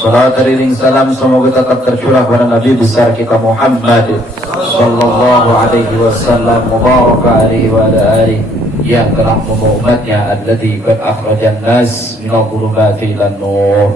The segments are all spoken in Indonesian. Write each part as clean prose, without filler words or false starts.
Salat ring salam semoga tetap tercurah pada Nabi besar kita Muhammad sallallahu alaihi wasallam mubaraka alaihi wa ala alihi yang telah membawa umatnya alladzi qad akhrajan nas minal dhulumati ilan nur.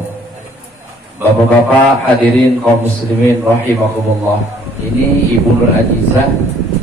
Bapak-bapak hadirin kaum muslimin rahimakumullah. Ini Ibu Nur Ajizah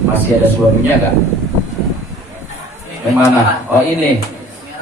masih ada suaminya enggak? Yang mana? Oh ini.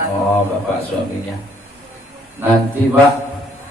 Oh bapak suaminya. Nanti Pak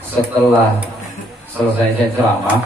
setelah selesai saya ceramah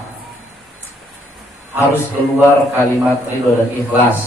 harus keluar kalimat ridho dan ikhlas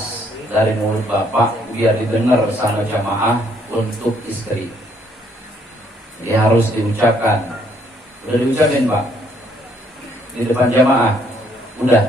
dari mulut bapak biar didengar sama jamaah untuk istri. Ini harus diucapkan. Udah diucapin Pak? Di depan jamaah? Udah?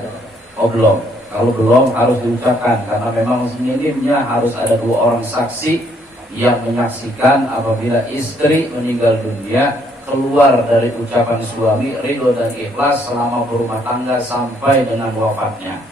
Oh belum? Kalau belum harus diucapkan karena memang minimnya harus ada 2 orang saksi yang menyaksikan apabila istri meninggal dunia keluar dari ucapan suami ridho dan ikhlas selama berumah tangga sampai dengan wafatnya.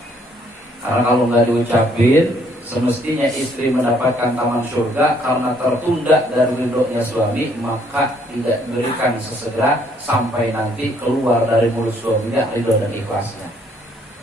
Karena kalau nggak diucapin, semestinya istri mendapatkan taman surga karena tertunda dari ridhonya suami, maka tidak diberikan sesegera sampai nanti keluar dari mulut suaminya ridho dan ikhlasnya.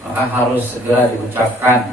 Maka harus segera diucapkan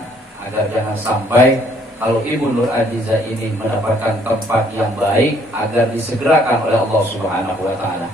agar jangan sampai kalau Ibu Nur Ajizah ini mendapatkan tempat yang baik agar disegerakan oleh Allah Subhanahu wa taala.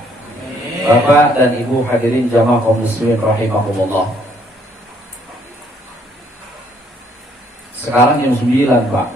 Bapak dan Ibu hadirin jamaah kaum muslimin rahimakumullah. Sekarang jam 9, Pak.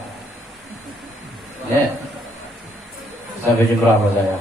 Ya. Sampai jam berapa saya?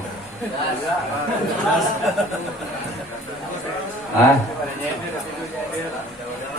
Hah?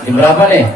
Jam berapa nih?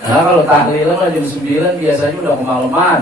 Nah kalau tahlilan jam 9 biasanya udah kemalaman.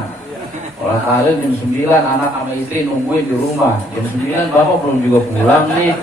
Orang tahlil jam 9 anak sama istri nungguin di rumah. Jam 9 bapak belum juga pulang nih.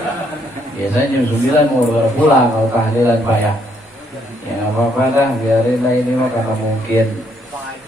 Biasanya jam 9 mau baru pulang kalau tahlilan Pak ya. Ya nggak apa-apa dah, biarin lah ini mah karena mungkin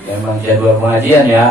memang jadwal pengajian ya.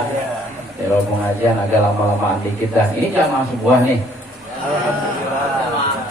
Jadwal pengajian agak lama-lamaan dikit dah. Ini jamaah sebuah nih.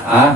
Ah?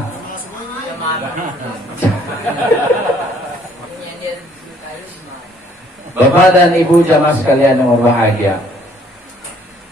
Bapak dan Ibu jamaah sekalian yang berbahagia,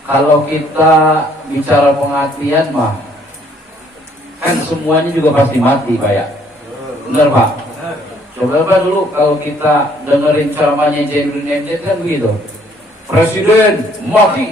kalau kita bicara pengabdian mah kan semuanya juga pasti mati Pak ya. Benar Pak? Coba Pak dulu kalau kita dengerin ceramahnya Jainuddin MZ kan begitu, Presiden mati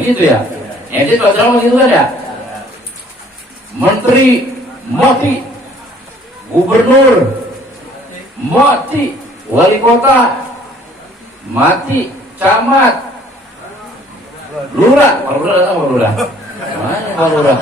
gitu ya. MZ kalau ceramah gitu kan ya, Menteri mati, Gubernur mati, Wali kota mati, camat, lurah, Pak Lurah atau Pak Lurah? Mana Pak Lurah?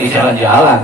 Di jalan-jalan.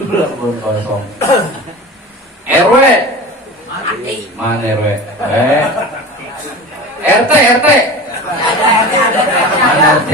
Lurah belum kosong. RW, mana RW? RT, mana RT?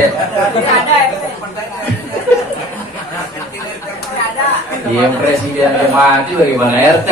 Yang presiden mati bagaimana RT?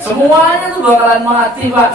Semuanya tuh bakalan mati Pak.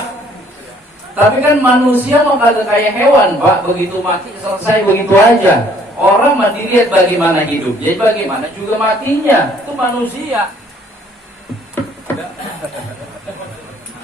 Tapi kan manusia mau kagak kayak hewan Pak, begitu mati selesai begitu aja. Orang mah dilihat bagaimana hidupnya, bagaimana juga matinya. Itu manusia.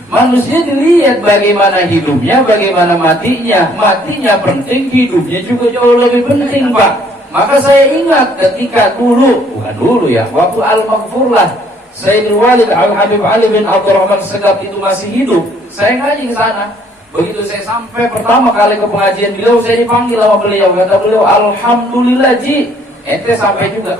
Manusia dilihat bagaimana hidupnya, bagaimana matinya. Matinya penting, hidupnya juga jauh lebih penting Pak. Maka saya ingat ketika bukan dulu ya, waktu Al-Maghfurlah Sayyidul Walid Al-Habib Ali bin Abdurrahman Segaf itu masih hidup, saya ngaji ke sana. Begitu saya sampai pertama kali ke pengajian beliau, saya dipanggil sama beliau. Kata beliau, Alhamdulillah Ji, ente sampai juga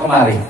kemari.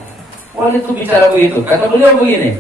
Walid itu bicara begitu. Kata beliau begini,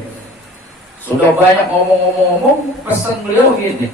sudah banyak ngomong-ngomong, pesan beliau begini.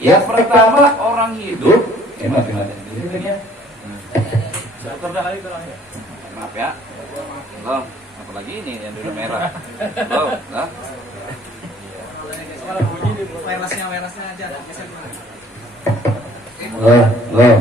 Yang pertama orang hidup, mati. Maaf ya. Belum. Apalagi ini yang dulu merah. Belum, nah. Wirelessnya aja. Belum.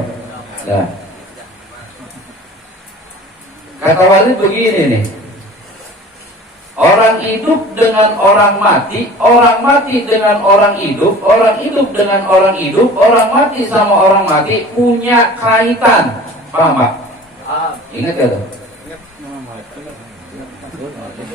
Nah. Kata Walid begini nih. Orang hidup dengan orang mati, orang mati dengan orang hidup dengan orang hidup, orang mati sama orang mati punya kaitan. Paham Pak? Ingat ya tuh?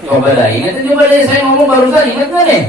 Coba dah, ingat coba deh saya ngomong barusan, ingat nggak nih?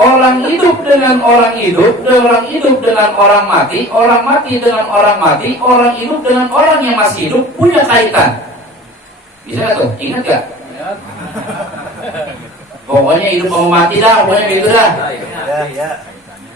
Orang hidup dengan orang hidup, orang hidup dengan orang mati dengan orang mati, orang hidup dengan orang yang masih hidup punya kaitan. Bisa nggak tuh? Ingat nggak? Pokoknya hidup mau mati dah, pokoknya begitu dah.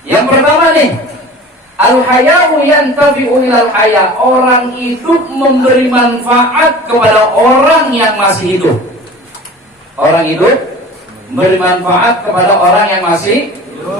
Yang pertama nih, al-haya'u yantafi'u ilal haya. Orang hidup memberi manfaat kepada orang yang masih hidup. Orang hidup memberi manfaat kepada orang yang masih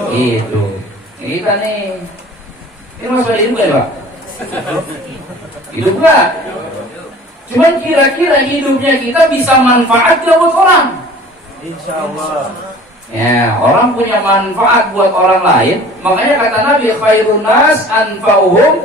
hidup. Kita nih, ini masih hidup gak Pak? Hidup gak? Cuman kira-kira hidupnya kita bisa manfaat gak buat orang? Insya Allah. Ya, orang punya manfaat buat orang lain. Makanya kata Nabi, khairun nas anfa'uhum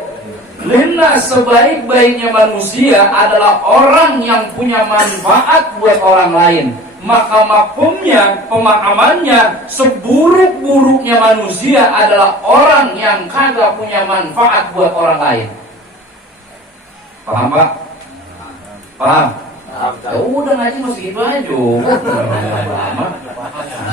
linnas. Sebaik-baiknya manusia adalah orang yang punya manfaat buat orang lain. Maka mafhumnya, pemahamannya, seburuk-buruknya manusia adalah orang yang kagak punya manfaat buat orang lain. Paham Pak? Paham? Ya udah ngaji masih gitu aja.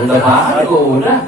Udah baru udah.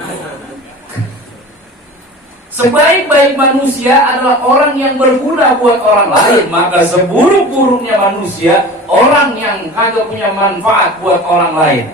Sebaik-baik manusia adalah orang yang berguna buat orang lain. Maka seburuk-buruknya manusia orang yang kagak punya manfaat buat orang lain.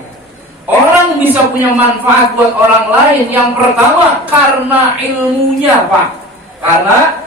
Orang bisa punya manfaat buat orang lain. Yang pertama karena ilmunya Pak. Karena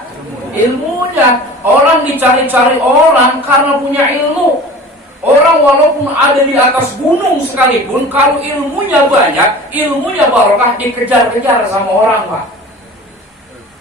ilmunya. Orang dicari-cari orang karena punya ilmu. Orang walaupun ada di atas gunung sekalipun, kalau ilmunya banyak, ilmunya barokah, dikejar-kejar sama orang Pak.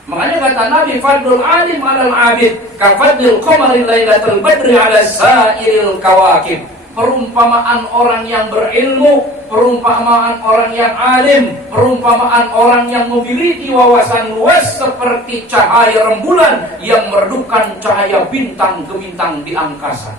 Makanya kata Nabi, fadlul alim alal abid kafadlil qamari lailatul badri ala sa'iril kawakib. Perumpamaan orang yang berilmu, perumpamaan orang yang alim, perumpamaan orang yang memiliki wawasan luas seperti cahaya rembulan yang meredupkan cahaya bintang gemintang di angkasa.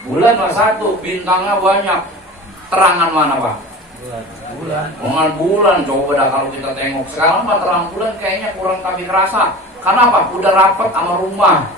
Bulan mah satu, bintangnya banyak. Terangan mana Pak? Bulan. Bulan. Coba dah kalau kita tengok sekarang Pak, terang bulan kayaknya kurang kami kerasa. Kenapa? Udah rapat sama rumah.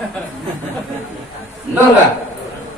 Bener gak?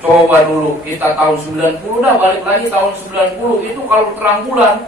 Coba dulu kita tahun 90 dah, balik lagi tahun 90 itu kalau terang bulan,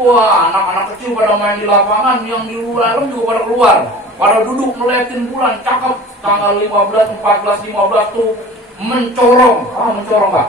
wah anak-anak kecil pada main di lapangan, yang di luar juga pada keluar, pada duduk melihatin bulan, cakep. Tanggal 15, 14, 15 tuh mencorong. Mencorong Pak?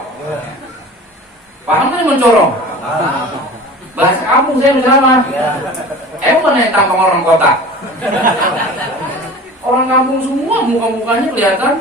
Paham kan mencorong? Bahasa kampung saya sama. Emang mana yang tampang orang kota? Orang kampung semua muka-mukanya kelihatan.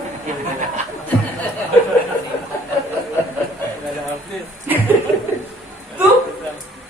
Tuh,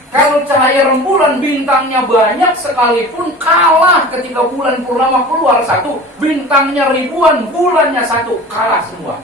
kalau cahaya rembulan bintangnya banyak sekalipun kalah ketika bulan purnama keluar satu, bintangnya ribuan, bulannya satu, kalah semua.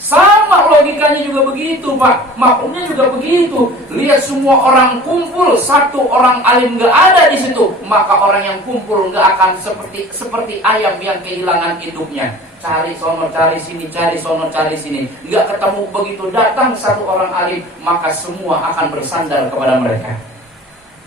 Sama logikanya juga begitu Pak, maksudnya juga begitu. Lihat semua orang kumpul, satu orang alim gak ada di situ, maka orang yang kumpul gak akan seperti ayam yang kehilangan induknya. Cari sono, cari sini, cari sono, cari sini, gak ketemu. Begitu datang satu orang alim, maka semua akan bersandar kepada mereka.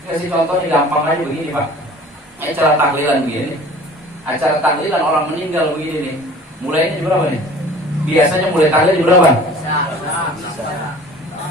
Kasih contoh nih, gampang aja begini Pak. Acara tahlilan begini, acara tahlilan orang meninggal begini nih. Mulainya jam berapa nih? Biasanya mulai tahlil jam berapa?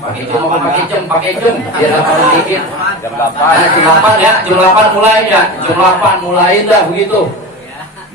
Pakai jam biar dapat sedikit. Jam 8 ya, jam 8 mulai ya. Jam 8 mulai dah begitu.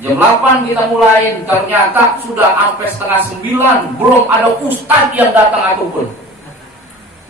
Jam 8 kita mulain, ternyata sudah sampai setengah 9 belum ada ustadz yang datang ataupun.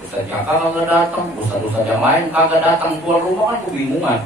Ustadz yang kagak datang, ustadz yang lain kagak datang, tuan rumah kan kebingungan.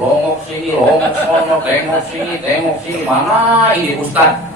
Longok sini, longok sono, tengok sini, mana ini ustadz?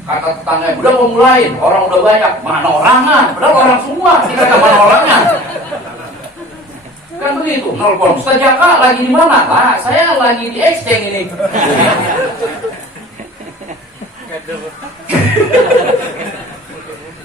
Kata tetangga, udah mau mulain, orang udah banyak, mana orangnya? Padahal orang semua, kita mana orangnya? Kan begitu, nelpon, Ustaz Jaka lagi di mana? Lah, saya lagi di exchange ini.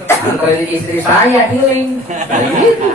Anterin istri saya healing. Gitu.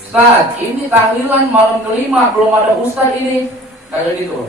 Ustaz, ini tahlilan malam kelima, belum ada Ustaz ini. Kayak gitu.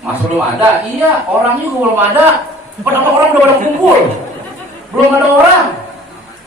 Mas belum ada? Iya, orangnya juga belum ada. Padahal orang udah pada kumpul, belum ada orang.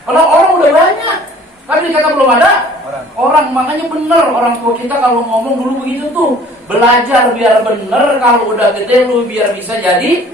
Padahal orang udah banyak, tapi dikata belum ada orang. Makanya bener orang tua kita kalau ngomong dulu begitu tuh, belajar biar bener, kalau udah gede lu biar bisa jadi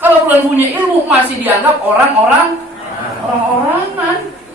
Kalau belum punya ilmu masih dianggap orang-orangan.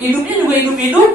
hidupnya juga hidup-hidup.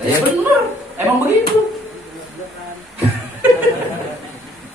Ya bener, emang begitu.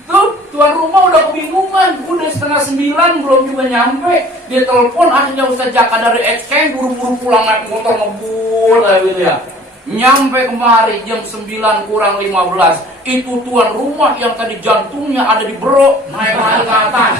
Tuh, tuan rumah udah kebingungan, udah 8:30 belum juga nyampe. Dia telepon, akhirnya Ustaz Jaka dari exchange buru-buru pulang naik motor ngebul gitu ya. Nyampe kemari jam 9 kurang 15. Itu tuan rumah yang tadi jantungnya ada di berok, naik lagi ke atas.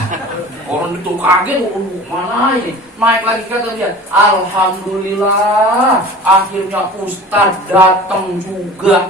Orang itu kaget, mana ini? Naik lagi ke atas dia. Alhamdulillah, akhirnya Ustadz datang juga.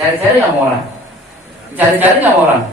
Cari-cari nggak mau orang? Cari-cari nggak mau orang?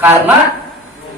Karena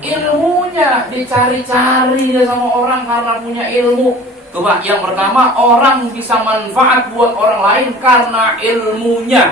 ilmunya dicari-cari sama orang karena punya ilmu. Coba, yang pertama, orang bisa manfaat buat orang lain karena ilmunya.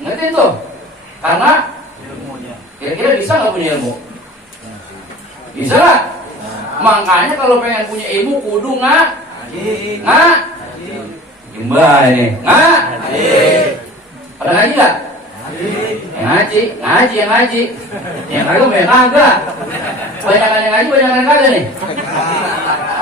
Ngerti itu? Karena ilmunya. Kira-kira bisa nggak punya ilmu? Bisa nggak? Makanya kalau pengen punya ilmu, kudu ngaji. Jembah ini. Pada ngaji nggak? Ngaji. Yang kagak. Banyakan yang ngaji, banyakan yang kagak nih.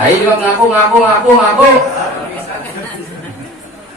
Ayo juga ngaku.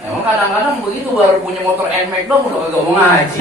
Emang kadang-kadang begitu, baru punya motor NMAX dong udah kagak mau ngaji.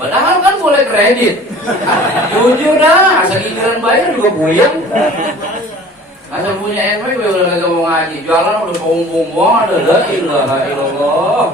Padahal kan boleh kredit. Jujur dah, asal giliran bayar juga puyeng. Asal punya NMAX udah kagak mau ngaji. Jalan udah sombong banget, la ilaha illallah.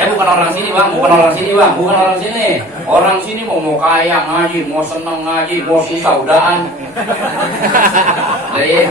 Bukan orang sini bang, bukan orang sini. Orang sini mau kaya ngaji, mau seneng ngaji, mau susah udahan. Jadi,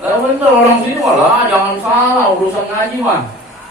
bener orang sini malah jangan salah urusan ngaji mah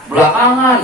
belakangan.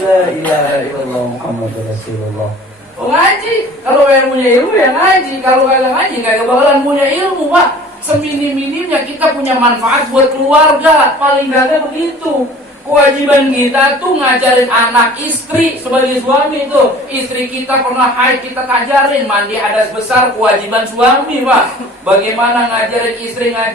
La ilaha illallah Muhammadur Rasulullah. Oh, ngaji, kalau yang punya ilmu ya ngaji, kalau kagak ngaji kagak bakalan punya ilmu pak. Seminim-minimnya kita punya manfaat buat keluarga, paling kagak begitu. Kewajiban kita tuh ngajarin anak istri sebagai suami tuh. Istri kita pernah haid, kita ngajarin mandi hadas besar, kewajiban suami pak. Bagaimana ngajarin istri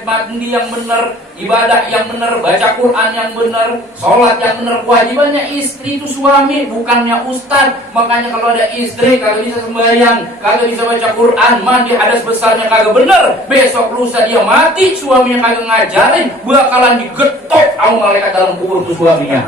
mandi yang benar, ibadah yang benar, baca Quran yang benar, sholat yang benar. Kewajibannya istri itu suami, bukannya ustad. Makanya kalau ada istri kagak bisa sembahyang, kagak bisa baca Quran, mandi hadas besarnya kagak benar, besok lusa dia mati, suaminya kagak ngajarin, bakalan digetok sama malaikat dalam kubur tuh suaminya.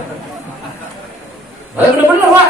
Bener-bener pak.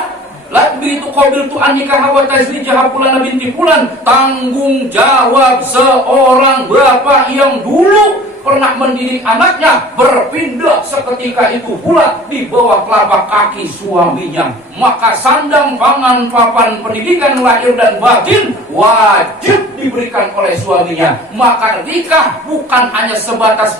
Lah begitu qabil tu anikah wa tazwijah fulan binti fulan, tanggung jawab seorang bapak yang dulu pernah mendidik anaknya berpindah seketika itu pula di bawah telapak kaki suaminya. Maka sandang pangan papan pendidikan lahir dan batin wajib diberikan oleh suaminya. Maka nikah bukan hanya sebatas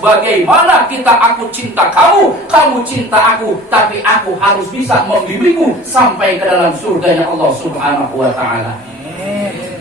bagaimana aku cinta kamu, kamu cinta aku, tapi aku harus bisa membimbingmu sampai ke dalam surganya Allah Subhanahu wa taala.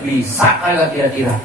Bisa kagak kira-kira?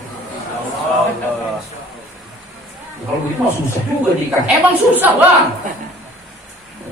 Kalau begitu mah susah juga nikah. Emang susah bang.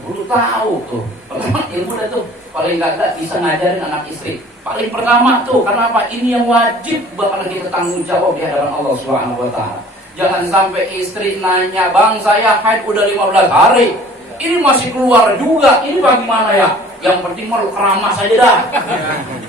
Lu tahu tuh. Pertama ilmu dah tuh paling gak bisa ngajarin anak istri. Paling pertama tuh karena apa? Ini yang wajib bakalan kita tanggung jawab di hadapan Allah Subhanahu wa taala. Jangan sampai istri nanya, "Bang, saya haid udah 15 hari. Ini masih keluar juga. Ini bagaimana ya?" Yang penting mah lu keramas aja dah.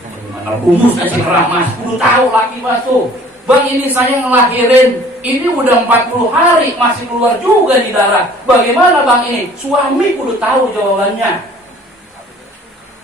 Gimana rumus aja keramas. Lu tahu laki batu. Bang, ini saya ngelahirin, ini udah 40 hari, masih keluar juga di darah. Bagaimana bang ini? Suami kudu tahu jawabannya.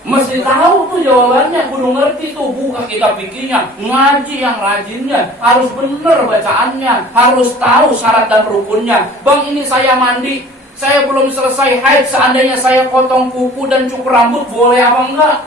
Mesti tahu tuh jawabannya, kudu ngerti tuh. Bukan kita pikirnya, ngaji yang rajinnya. Harus bener bacaannya, harus tahu syarat dan rukunnya. Bang, ini saya mandi, saya belum selesai haid, seandainya saya potong kuku dan cukur rambut, boleh apa enggak?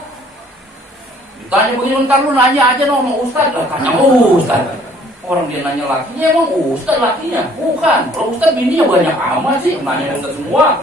Ditanya begini, ntar lu nanya aja sama Ustaz lah. Tanya Ustaz. Orang dia nanya lakinya, emang Ustaz lakinya? Bukan, kalau Ustaz bininya banyak amat sih, nanya Ustaz semua.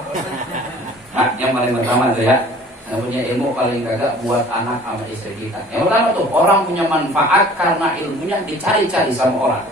Nah, yang paling pertama tuh ya, yang punya ilmu paling kagak buat anak sama istri kita. Yang pertama tuh, orang punya manfaat karena ilmunya dicari-cari sama orang.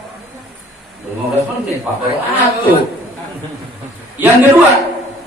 15 menit, Pak, baru tuh. Yang kedua,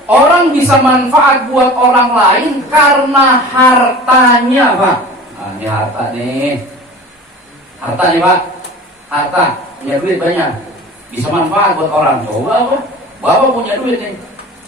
orang bisa manfaat buat orang lain karena hartanya, Pak. Nah, ini harta nih. Harta nih, Pak. Harta, punya duit banyak, bisa manfaat buat orang. Coba apa? Bapak punya duit nih,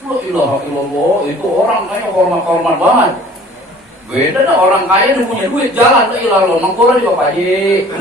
La ilaha illallah, itu orang kayaknya hormat banget. Beda dah orang kaya yang punya duit jalan la ilaha illallah, mangkora juga Pak Haji.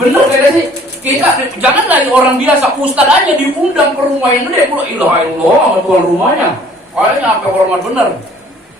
Bener kayaknya sih. Kita jangan dari orang biasa, ustad aja diundang ke rumah yang gede, la ilaha illallah sama tuan rumahnya. Kayaknya sampai hormat bener.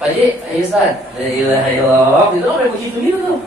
Pak Haji, ayo Ustaz, la ilaha illallah, itu kayak begitu gitu tuh.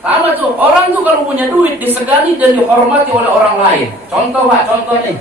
Sama tuh, orang tuh kalau punya duit disegani dan dihormati oleh orang lain. Contoh Pak, contoh nih.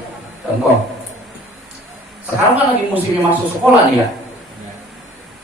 Contoh. Sekarang kan lagi musimnya masuk sekolah nih ya.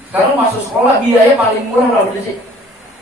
Sekarang masuk sekolah biaya paling murah berapa sih?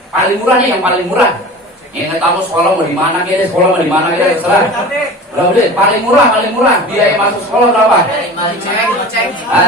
Paling murah nih, yang paling murah. Yang nggak tahu sekolah mau di mana kayaknya, sekolah mau di mana kayaknya, terserah. Berapa deh? Paling murah biaya masuk sekolah berapa?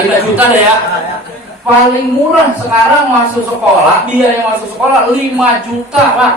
5 juta deh ya. Paling murah sekarang masuk sekolah, biaya masuk sekolah 5 juta Pak.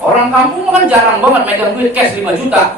Orang kampung kan jarang banget megang duit cash 5 juta.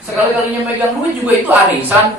Sekali-kalinya megang duit juga itu arisan.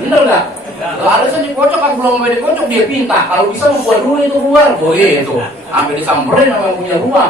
Bener gak? Kalau arisan dikocok, aku belum sampai dikocok dia pinta. Kalau bisa membuat dulu itu keluar. Oh iya itu. Sampai disamperin sama yang punya rumah.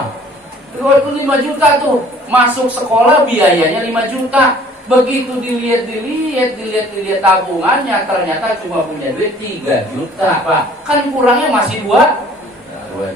Kalau itu 5 juta tuh. Masuk sekolah biayanya 5 juta. Begitu dilihat tabungannya, ternyata cuma punya duit 3 juta Pak. Kan kurangnya masih 2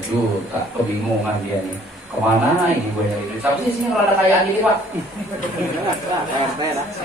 juta. Kebingungan dia nih. Kemana ini gue nyari duit? Tapi sih sini rada kayaan dikit Pak.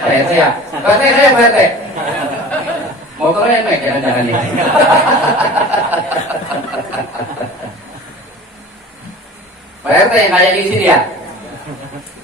PRT ya? PRT. Motornya emek jangan-jangan nih. PRT yang kayak di sini ya?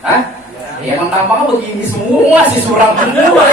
Hah? Ya emang tampaknya begini semua sih, suram semua.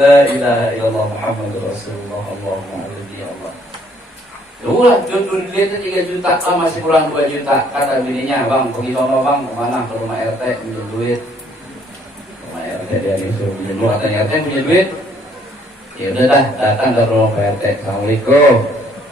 La ilaha illallah Muhammadur Rasulullah, Allahumma alaihi ya Allah. Udah, tuh dilihat 3 juta, masih kurang 2 juta. Kata bininya, bang, pergi sono bang, kemana? Ke rumah RT, minjem duit. Rumah RT dia disuruh minjem duit, katanya RT punya duit. Ya udah dah, datang ke rumah RT. Assalamualaikum.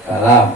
Salam.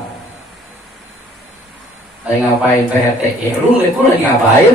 Lagi ngapain PRT? Ya lu lagi ngapain?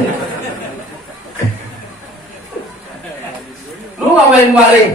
Lu ngapain kemarin?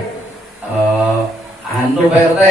Anu PRT.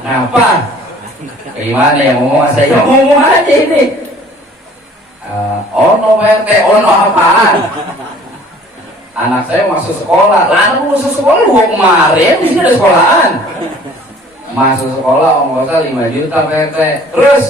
Ngapa? Gimana ya ngomong saya? Ngomong aja ini. Ono PRT, ono apaan? Anak saya masuk sekolah. Lalu masuk sekolah lu kemarin di sini ada sekolahan. Masuk sekolah ongkosnya 5 juta PRT. Terus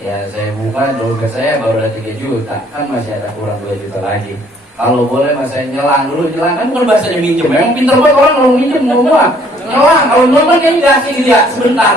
ya saya buka dompet saya baru ada 3 juta. Kan masih ada kurang 2 juta lagi. Kalau boleh mas saya nyelang dulu. Nyelang kan bukan bahasanya minjem. Memang pinter banget orang kalau minjem ngomong. Nyelang, kalau nyelang kayaknya gak asing dia sebentar.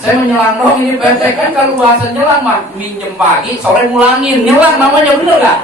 Saya menyelang dong ini PRT kan, kalau bahasa nyelang mah minjem pagi, sore mulangin. Nyelang namanya, bener gak?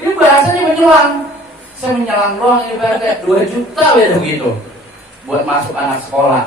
Ini bahasanya menyelang. Saya menyelang doang ini PRT 2 juta beda begitu buat masuk anak sekolah.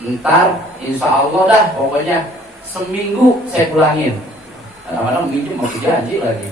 Ntar insya Allah dah pokoknya seminggu saya pulangin. Kadang-kadang minjem mau janji lagi.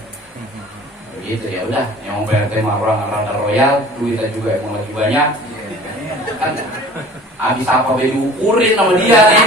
Begitu ya udah. Yang PRT mah orang rada royal, duitnya juga emang lagi banyak. Kan habis apa be diukurin sama dia nih.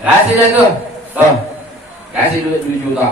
Kasih deh tuh. Kasih duit 2 juta.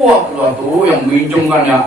Wah, tuh yang minjem kan ya.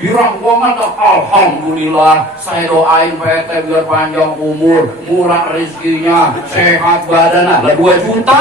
Girang banget, alhamdulillah. Saya doain PRT biar panjang umur, murah rezekinya, sehat badannya. Lah 2 juta.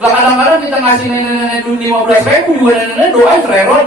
Lah kadang-kadang kita ngasih nenek-nenek duit 15.000 juga nenek-nenek doain sererot.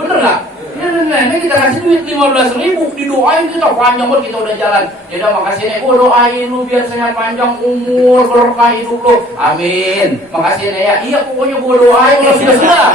Bener gak? Nenek-nenek kita kasih duit 15.000 didoain kita panjang banget, kita udah jalan. Ya udah makasih nek, doain lu biar sehat panjang umur, berkah hidup lu. Amin. Makasih nek ya. Iya pokoknya gua doain lah sudah.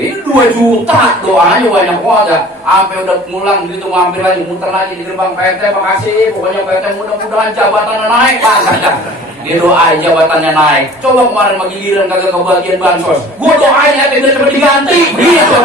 Ini 2 juta doanya banyak banget ya. Sampai udah ngulang gitu mampir lagi, muter lagi di gerbang PRT. Makasih, pokoknya PRT mudah-mudahan jabatannya naik Pak. Dia doain jabatannya naik. Coba kemarin bagi giliran kagak kebagian bansos. Gua doain ya biar cepat diganti. Gitu.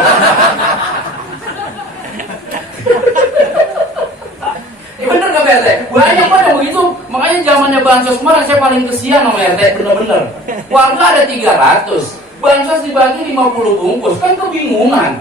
Bener gak PRT? Banyak banget yang begitu. Makanya zamannya bansos kemarin saya paling kesian sama RT, bener-bener. Warga ada 300. Bansos dibagi 50 bungkus, kan kebingungan.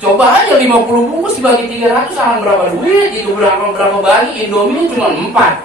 Coba aja 50 bungkus dibagi 300 sama berapa duit? Itu berapa bagi? Indomie cuma 4,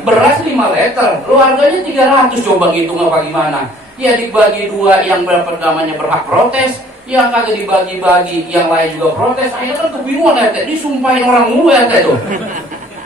beras 5 liter, lu harganya 300. Coba ngitung apa gimana? Ya dibagi 2 yang berapa namanya berhak protes, Yang kagak dibagi-bagi, yang lain juga protes. Akhirnya kan kebingungan RT, disumpahin orang mulu RT tuh.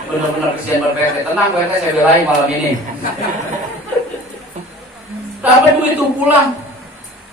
Bener-bener kesian buat RT. Tenang RT, saya belain malam ini. Dapat duit tuh pulang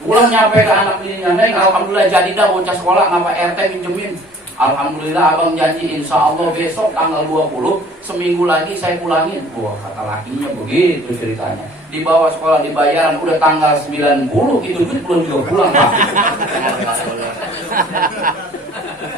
nyampe ke anak bininya, Neng, alhamdulillah jadi dah bocah sekolah, ngapa RT minjemin. Alhamdulillah abang janji insya Allah besok tanggal 20 seminggu lagi saya pulangin. Wah, kata lakinya begitu ceritanya. Dibawa sekolah dibayaran udah tanggal 90 itu duit belum juga pulang Pak.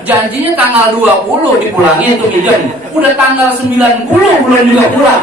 Janjinya tanggal 20 dipulangin tuh minjem. Udah tanggal 90 belum juga pulang.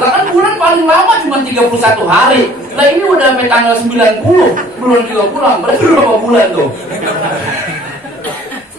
Lah kan bulan paling lama cuma 31 hari. Lah ini udah sampai tanggal 90 belum juga pulang. Berarti berapa bulan tuh?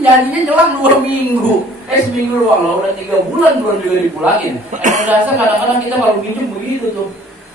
Janjinya jelang 2 minggu. Seminggu doang lah udah 3 bulan belum juga dipulangin. Emang dasar kadang-kadang kita kalau minjem begitu tuh.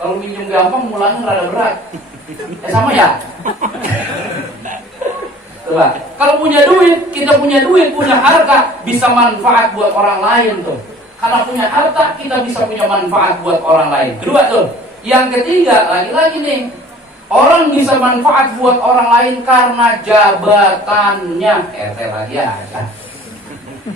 Kalau minjem gampang mulangnya rada berat. Sama ya? Coba. Kalau punya duit, kita punya duit, punya harta, bisa manfaat buat orang lain tuh. Karena punya harta, kita bisa punya manfaat buat orang lain. Kedua tuh. Yang ketiga, lagi-lagi nih. Orang bisa manfaat buat orang lain karena jabatannya. RT lagi aja.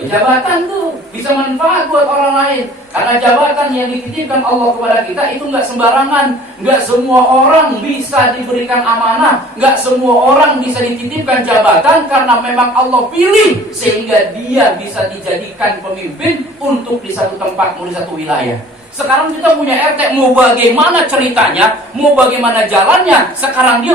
Jabatan tuh bisa manfaat buat orang lain. Karena jabatan yang dititipkan Allah kepada kita itu nggak sembarangan. Nggak semua orang bisa diberikan amanah. Nggak semua orang bisa dititipkan jabatan karena memang Allah pilih sehingga dia bisa dijadikan pemimpin untuk di satu tempat, di satu wilayah. Sekarang kita punya RT, mau bagaimana ceritanya, mau bagaimana jalannya, sekarang dia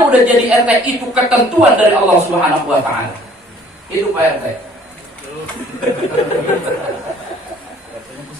udah jadi RT, itu ketentuan dari Allah Subhanahu wa Ta'ala. Itu Pak RT.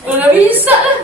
Udah bisa lah.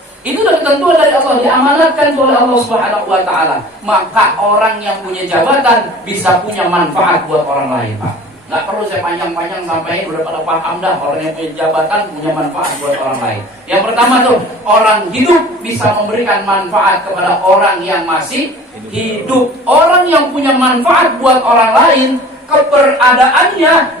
Itu udah ketentuan dari Allah, diamanatkan oleh Allah Subhanahu wa Ta'ala. Maka orang yang punya jabatan bisa punya manfaat buat orang lain, Pak. Nggak perlu saya panjang-panjang sampai udah pada paham dah. Orang yang punya jabatan punya manfaat buat orang lain. Yang pertama tuh, orang hidup bisa memberikan manfaat kepada orang yang masih hidup. Orang yang punya manfaat buat orang lain, keberadaannya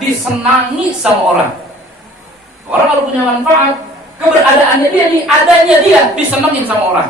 disenangi sama orang. Orang kalau punya manfaat, keberadaannya dia nih, adanya dia disenengin sama orang.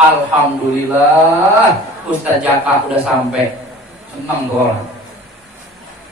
Alhamdulillah, Ustaz Jaka udah sampai, senang tuh orang.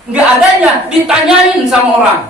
Nggak adanya ditanyain sama orang.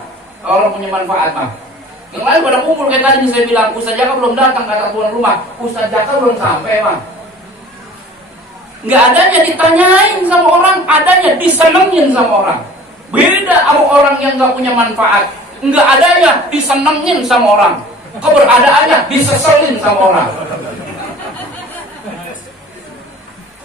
Orang punya manfaat mah. Yang lain pada kumpul kayak tadi saya bilang, Ustaz Jaka belum datang, kata tuan rumah, Ustaz Jaka belum sampai mah. Nggak adanya ditanyain sama orang, adanya disenengin sama orang. Beda sama orang yang nggak punya manfaat. Nggak adanya disenengin sama orang, keberadaannya diseselin sama orang.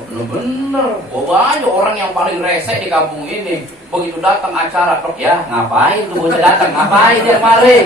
Bener-bener, banyak orang yang paling rese di kampung ini. Begitu datang acara, ya ngapain tuh bocah datang, ngapain dia kemari?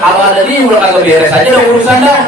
Kalau ada dia udah kagak beres aja udah urusan dah.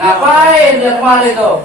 Ngapain dia kemari tuh?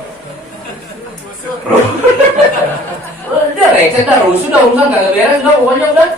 Dia rese dah, sudah urusan kagak beres, udah pokoknya udah.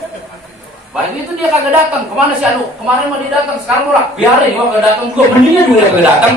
Baik itu dia kagak datang, kemana sih anu? Kemarin mah dia datang, sekarang udah biarin gua kagak datang, gua mendingan juga kagak datang.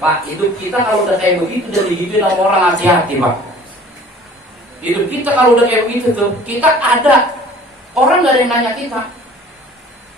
Pak, hidup kita kalau udah kayak begitu dan digituin sama orang, hati-hati Pak. Hidup kita kalau udah kayak begitu tuh, kita ada orang nggak ada yang nanya kita,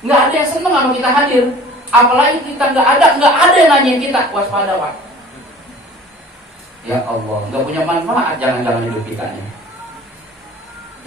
nggak ada yang seneng sama kita hadir, apalagi kita nggak ada yang nanyain kita, waspada Pak. Ya Allah, nggak punya manfaat jangan-jangan hidup kita nih.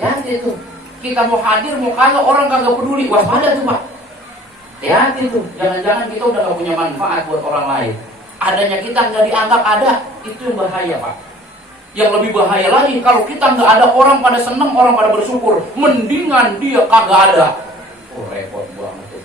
Ya itu, kita mau hadir mau kagak orang kagak peduli, waspada tuh Pak. Ya itu, jangan-jangan kita udah nggak punya manfaat buat orang lain. Adanya kita nggak dianggap ada, itu yang bahaya Pak. Yang lebih bahaya lagi, kalau kita nggak ada orang pada seneng, orang pada bersyukur, mendingan dia kagak ada. Oh repot banget tuh.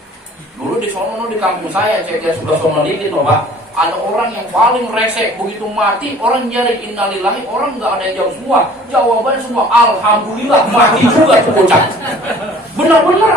Dulu di sono di kampung saya, saya sudah sono dikit loh Pak. Ada orang yang paling rese, begitu mati orang nyari innalillahi, orang nggak ada yang jawab semua. Jawabannya semua alhamdulillah, mati juga tuh bocah. Bener-bener.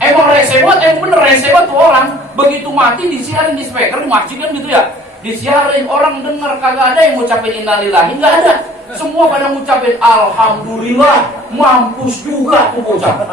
Emang rese banget, emang bener rese banget tuh orang. Begitu mati disiarin di speaker di masjid kan gitu ya. Disiarin, orang denger, kagak ada yang ngucapin innalillahi, nggak ada. Semua pada ngucapin alhamdulillah, mampus juga tuh bocah.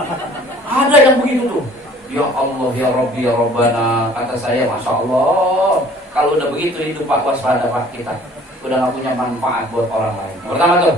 Ada yang begitu tuh. Ya Allah, ya Rabbi, ya Rabbana, kata saya, Masya Allah. Kalau udah begitu itu Pak, waspada Pak kita. Udah gak punya manfaat buat orang lain. Pertama tuh,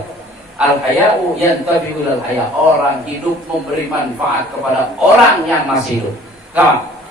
al-haya'u yantabi'ul al-haya'. Orang hidup memberi manfaat kepada orang yang masih hidup.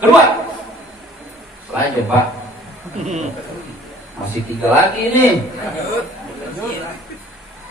Kedua, lanjut Pak. Masih 3 lagi nih.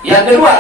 Yang kedua,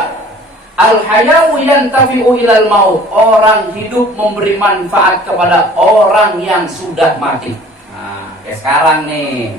al-hayau yantafi'u ilal maut. Orang hidup memberi manfaat kepada orang yang sudah mati. Nah, kayak sekarang nih,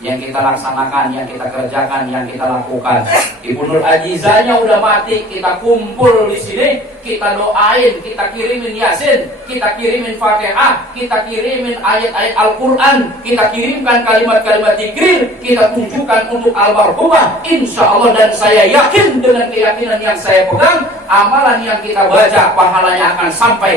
yang kita laksanakan, yang kita kerjakan, yang kita lakukan. Ibu Nur Ajizanya udah mati, kita kumpul di sini, kita doain, kita kirimin Yasin, kita kirimin Fatihah, kita kirimin ayat-ayat Al-Quran, kita kirimkan kalimat-kalimat zikir, kita tunjukkan untuk almarhumah. Insya Allah, dan saya yakin dengan keyakinan yang saya pegang, amalan yang kita baca pahalanya akan sampai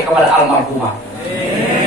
kepada almarhumah.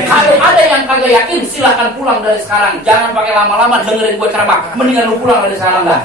Kalau ada yang kagak yakin, silahkan pulang dari sekarang. Jangan pakai lama-lama dengerin gue ceramah. Mendingan lu pulang dari sekarang dah.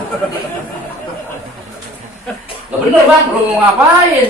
Gak bener bang, lu mau ngapain?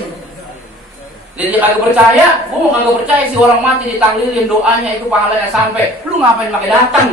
Jadi kagak percaya, gue mau kagak percaya si orang mati ditahlilin doanya itu pahalanya sampai. Lu ngapain pakai datang?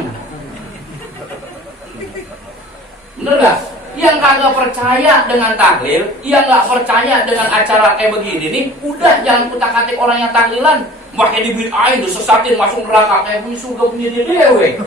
Bener gak? Yang kagak percaya dengan tahlil, yang gak percaya dengan acara kayak begini nih, udah jangan kutak-katik orang yang tahlilan. Makanya dibid'ain, disesatin, masuk neraka kayak punya surga punya dia dewe.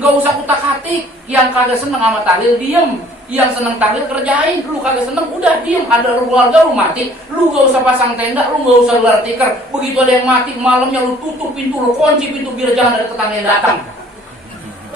Gak usah kutak-katik. Yang kagak seneng sama tahlil diem, yang seneng tahlil kerjain. Lu kagak seneng udah diem. Ada keluarga lu mati, lu gak usah pasang tenda, lu gak usah gelar tikar. Begitu ada yang mati malamnya lu tutup pintu, lu kunci pintu biar jangan ada tetangga yang datang.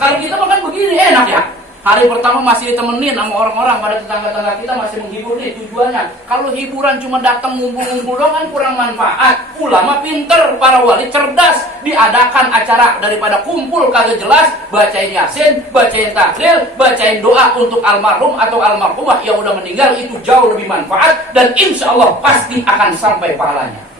Kalau kita makan begini enak ya. Hari pertama masih ditemenin sama orang-orang, pada tetangga-tetangga kita masih menghibur nih tujuannya. Kalau hiburan cuma datang ngumpul-ngumpul doang kan kurang manfaat. Ulama pinter, para wali cerdas, diadakan acara daripada kumpul kagak jelas, bacain Yasin, bacain tahlil, bacain doa untuk almarhum atau almarhumah yang udah meninggal, itu jauh lebih manfaat dan insya Allah pasti akan sampai pahalanya.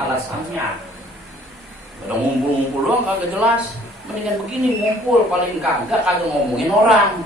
Alasannya udah ngumpul-ngumpul doang kagak jelas. Mendingan begini ngumpul, paling kagak ngomongin orang.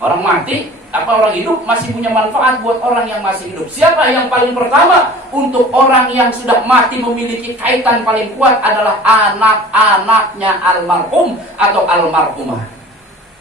Orang mati, apa orang hidup masih punya manfaat buat orang yang masih hidup. Siapa yang paling pertama untuk orang yang sudah mati memiliki kaitan paling kuat adalah anak-anaknya almarhum atau almarhumah.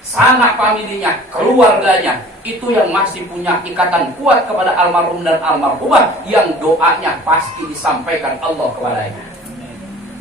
Sanak familinya, keluarganya, itu yang masih punya ikatan kuat kepada almarhum dan almarhumah, yang doanya pasti disampaikan Allah kepadanya.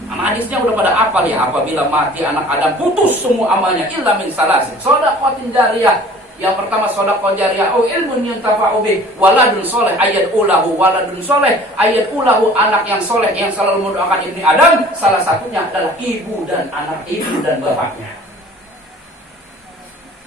Anak hadisnya udah pada apal ya, apabila mati anak Adam putus semua amalnya illa min salasin shadaqatin jariyah. Yang pertama shadaqah jariyah au ilmun yuntafa'u bih, waladun soleh ayat ulahu, waladun soleh ayat ulahu, anak yang soleh yang selalu mendoakan ibni Adam. Salah satunya adalah ibu dan anak, ibu dan bapaknya.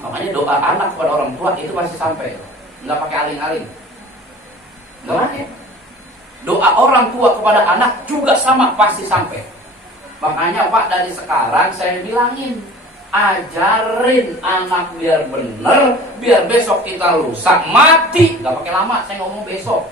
Makanya doa anak kepada orang tua itu pasti sampai, nggak pakai aling-aling, nggak pakai. Doa orang tua kepada anak juga sama, pasti sampai. Makanya Pak, dari sekarang saya bilangin, ajarin anak biar bener, biar besok kita lusa mati. Gak pakai lama, saya ngomong besok.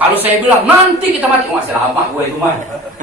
Kalau saya bilang nanti kita mati, masih lama gue itu mah.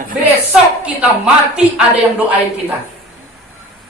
Besok kita mati ada yang doain kita.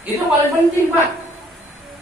Itu paling penting Pak.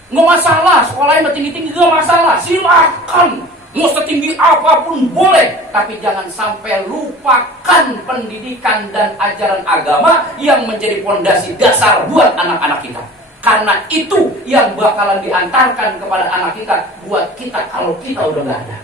Nggak masalah, sekolahnya tinggi-tinggi gak masalah, silakan. Mau setinggi apapun boleh, tapi jangan sampai lupakan pendidikan dan ajaran agama yang menjadi fondasi dasar buat anak-anak kita. Karena itu yang bakalan diantarkan kepada anak kita, buat kita kalau kita udah gak ada.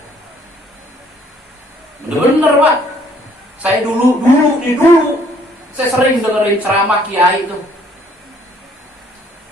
Bener-bener Pak. Saya dulu, saya sering dengerin ceramah kiai itu.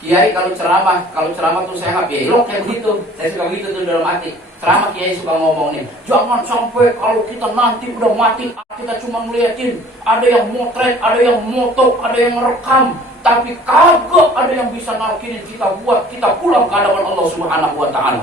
Kiai kalau ceramah tuh saya nggak belok kayak begitu. Saya suka begitu tuh dalam hati. Ceramah kiai suka ngomong nih, jangan sampai kalau kita nanti udah mati, kita cuma ngeliatin ada yang motret, ada yang moto, ada yang merekam, tapi kagak ada yang bisa nakinin kita buat kita pulang ke hadapan Allah Subhanahu wa Ta'ala.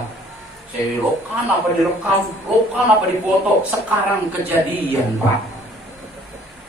Saya lokan apa direkam, lokan apa difoto, sekarang kejadian Pak.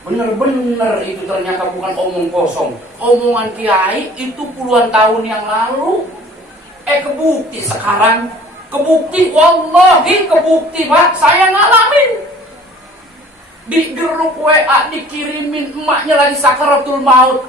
Bener-bener itu ternyata bukan omong kosong. Omongan kiai itu puluhan tahun yang lalu. Kebukti sekarang. Kebukti, wallahi kebukti Pak. Saya ngalamin. Di grup WA dikirimin emaknya lagi sakaratul maut.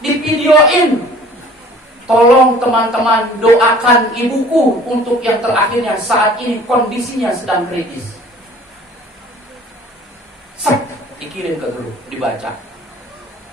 Di videoin. Tolong teman-teman doakan ibuku untuk yang terakhirnya, saat ini kondisinya sedang kritis. Dikirim ke grup, dibaca.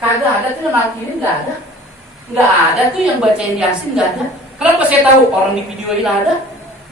Kagak ada tuh yang nakinin, nggak ada tuh yang bacain Yasin, nggak ada. Kenapa saya tahu? Orang di video ini ada.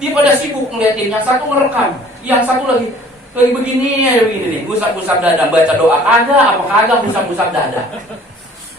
Dia pada sibuk ngeliatin, yang satu ngerekam, yang satu lagi begini nih, gusap-gusap dada, baca doa kagak, apa kagak gusap-gusap dada.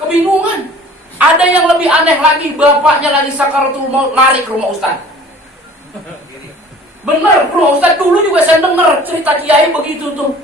Kebingungan. Ada yang lebih aneh lagi, bapaknya lagi sakaratul maut lari ke rumah ustaz. Bener, rumah ustaz dulu juga saya dengar cerita kiai begitu tuh.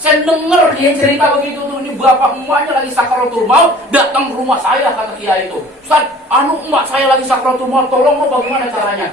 Saya dengar dia cerita begitu tuh, ini bapak emaknya lagi sakaratul maut datang ke rumah saya, kata kiai itu. Ustaz, emak saya lagi sakaratul maut, tolong mau bagaimana caranya?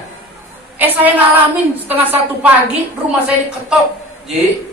Saya ngalamin 1:30 pagi rumah saya diketok. Ji,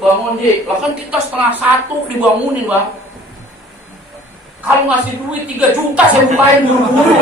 bangun Ji. Lah kan kita 1:30 dibangunin, Bang. Kalau ngasih duit 3 juta saya bukain buru-buru.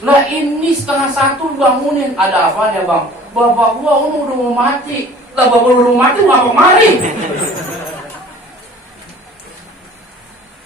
Lah ini 1:30 bangunin. Ada apa ya Bang? Bapak gua udah mau mati. Lah bapak lu mau mati ngapa mari?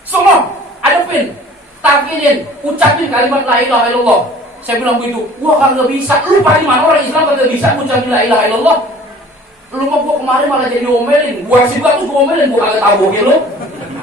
Semua adepin, takinin, ucapin kalimat la ilaha illallah. Saya bilang begitu, gua kan gak bisa. Lu paling mana orang Islam kagak bisa ucapin la ilaha illallah? Lu mah gua kemarin malah jadi omelin. Gua sih bagus gua omelin, gua kagak tahu bohong lu.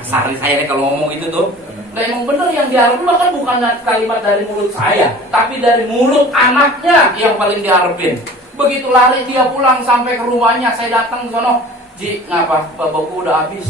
Sari saya nih kalau ngomong itu tuh. Nah emang bener yang diharapin kan bukan kalimat dari mulut saya, tapi dari mulut anaknya yang paling diharapin. Begitu lari dia pulang sampai ke rumahnya, saya datang ke sono, Ji, ngapa babakku udah habis?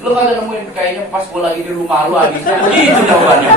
Lu kagak nemuin, kayaknya pas gua lagi di rumah lu habisnya. Begitu jawabannya.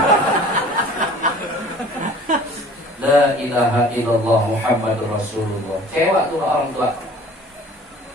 La ilaha illallah Muhammadur Rasulullah. Kecewa tuh orang tua.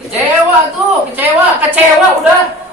Kecewa udah.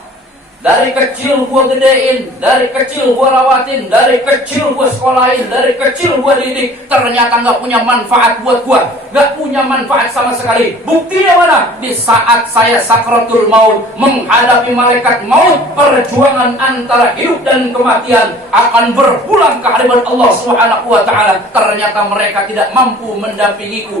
Dari kecil gua gedein, dari kecil gua rawatin, dari kecil gua sekolahin, dari kecil gua didik. Ternyata nggak punya manfaat buat gua, nggak punya manfaat sama sekali. Buktinya mana? Di saat saya sakratul maut, menghadapi malaikat maut, perjuangan antara hidup dan kematian akan berpulang ke hadapan Allah Subhanahu wa Ta'ala. Ternyata mereka tidak mampu mendampingiku,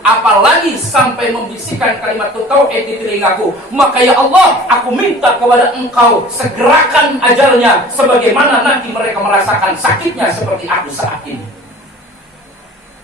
apalagi sampai membisikkan kalimat tauhid di telingaku. Maka ya Allah, aku minta kepada Engkau, segerakan ajalnya sebagaimana nanti mereka merasakan sakitnya seperti aku saat ini.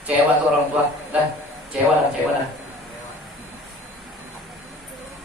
Kecewa tuh orang tua, kecewa dah.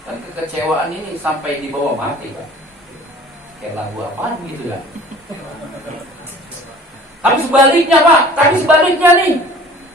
Dan kekecewaan ini sampai dibawa mati, Pak. Kayak lagu apaan gitu ya. Tapi sebaliknya nih,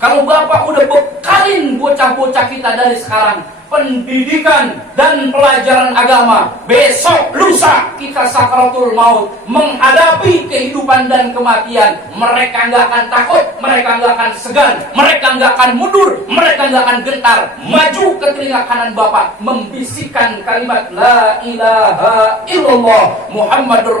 kalau Bapak udah bekalin bocah-bocah kita dari sekarang pendidikan dan pelajaran agama, besok lusa kita sakratul maut menghadapi kehidupan dan kematian, mereka nggak akan takut, mereka nggak akan segan, mereka nggak akan mundur, mereka nggak akan gentar maju ke telinga kanan Bapak membisikkan kalimat la ilaha illallah Muhammadur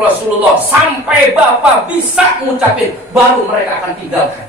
Rasulullah sampai Bapak bisa ngucapin, baru mereka akan tinggalkan.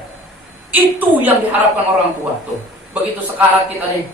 Itu yang diharapkan orang tua tuh. Begitu sekarang kita nih,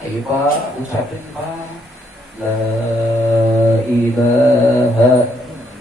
ayo Pak, ucapin Pak, la ilaha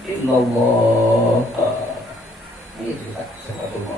illallah. Itu Pak, sepatu mau.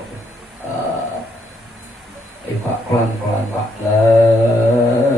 Ayo Pak, pelan-pelan Pak, la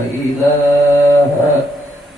ilaha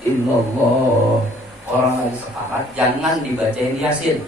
illallah. Orang lagi sepakat, jangan dibacain Yasin.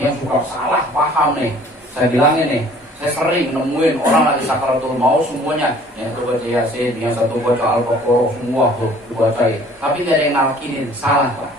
Yang suka salah paham nih, saya bilangin nih. Saya sering nemuin orang lagi sakaratul maut semuanya, yang satu baca Yasin, yang satu baca Al-Baqarah, semua tuh dibacain. Tapi gak ada yang nalkinin, salah Pak.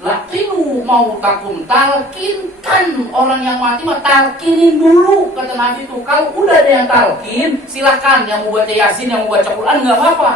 Lakinu mau takum, talkinkan orang yang mati mah talkinin dulu, kata Nabi itu. Kalau udah ada yang talkin, silahkan yang mau baca Yasin, yang mau baca Quran nggak apa-apa.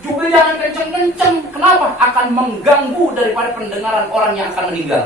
Juga jangan kenceng-kenceng. Kenapa? Akan mengganggu daripada pendengaran orang yang akan meninggal.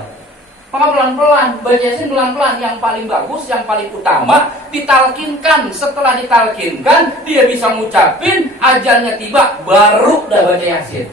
Maka pelan-pelan, baca Yasin pelan-pelan. Yang paling bagus, yang paling utama ditalkinkan. Setelah ditalkinkan, dia bisa ngucapin, ajalnya tiba, baru dah baca Yasin.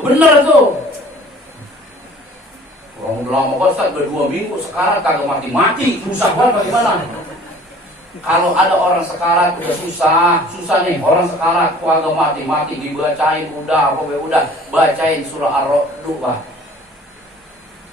Bener tuh. Orang udah lama banget, udah 2 minggu, sekarang kagak mati-mati. Susah banget bagaimana? Kalau ada orang sekarat udah susah nih. Orang sekarat kagak mati-mati, dibacain udah, pokoknya udah. Bacain surah Ar-Ra'd, Pak.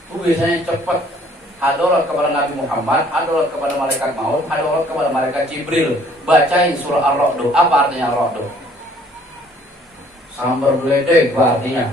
Itu biasanya cepat. Hadorat kepada Nabi Muhammad, hadorat kepada malaikat maut, hadorat kepada malaikat Jibril. Bacain surah Ar-Ra'd. Apa artinya Ar-Ra'd? Sambar beledek artinya.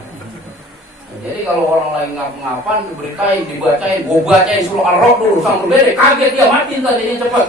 Jadi kalau orang lain ngap-ngapan diberitain, dibacain, gua bacain surah Ar-Ra'd dulu, sambar beledek, kaget dia mati tadinya cepat.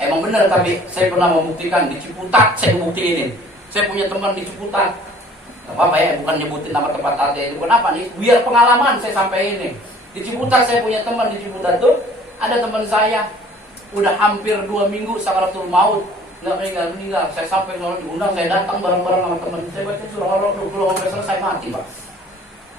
Emang benar, tapi saya pernah membuktikan di Ciputat, saya bukti ini. Saya punya teman di Ciputat. Gak apa-apa ya, bukan nyebutin nama tempat artinya itu. Kenapa nih? Biar pengalaman saya sampai ini. Di Ciputat saya punya teman di Ciputat tuh, ada teman saya udah hampir 2 minggu sakaratul maut. nggak meninggal. Saya sampai orang diundang, saya datang bareng-bareng sama teman. Saya baca surah Al-A'raf belum sampai selesai mati Pak.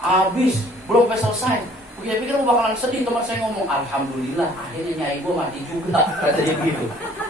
Habis belum sampai selesai. Saya pikir bakalan sedih, teman saya ngomong, alhamdulillah akhirnya nyai gua mati juga, katanya gitu.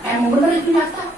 Emang bener itu nyata.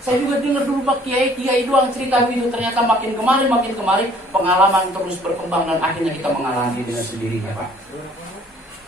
Saya juga dengar dulu Pak kiai doang cerita begitu, ternyata makin kemari pengalaman terus berkembang dan akhirnya kita mengalami dengan sendirinya Pak.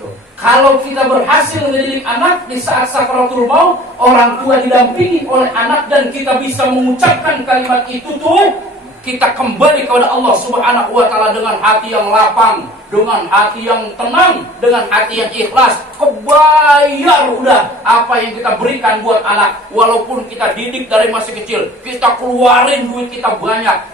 Tuh. Kalau kita berhasil mendidik anak di saat sakaratul maut, orang tua didampingi oleh anak dan kita bisa mengucapkan kalimat itu tuh, kita kembali kepada Allah Subhanahu wa taala dengan hati yang lapang, dengan hati yang tenang, dengan hati yang ikhlas. Kebayar udah apa yang kita berikan buat anak. Walaupun kita didik dari masih kecil, kita keluarin duit kita banyak,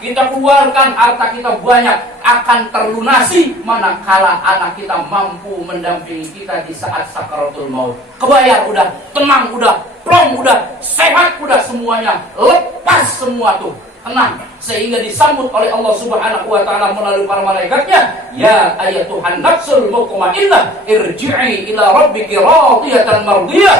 kita keluarkan harta kita banyak, akan terlunasi manakala anak kita mampu mendampingi kita di saat sakaratul maut. Kebayar udah, tenang udah, plong udah, sehat udah semuanya, lepas semua tuh. Tenang, sehingga disambut oleh Allah Subhanahu wa taala melalui para malaikatnya, ya ayyatuhan nafsul mutmainnah irji'i ila rabbiki radiyatan mardiyah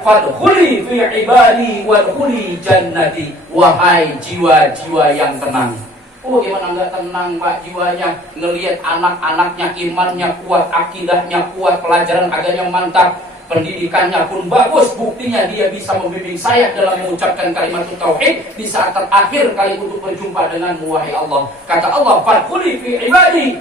fadkhuli fi ibadi wadkhuli jannati. Wahai jiwa-jiwa yang tenang. Oh, gimana enggak tenang Pak jiwanya, ngelihat anak-anaknya imannya kuat, akidahnya kuat, pelajaran agamanya mantap, pendidikannya pun bagus, buktinya dia bisa membimbing saya dalam mengucapkan kalimat tauhid di saat terakhir kali untuk berjumpa dengan wahai Allah. Kata Allah, fadkhuli fi ibadi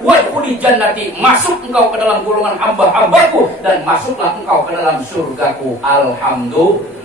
wadkhuli jannati, masuk engkau ke dalam golongan hamba-hambaku dan masuklah engkau ke dalam surgaku. Alhamdulillah.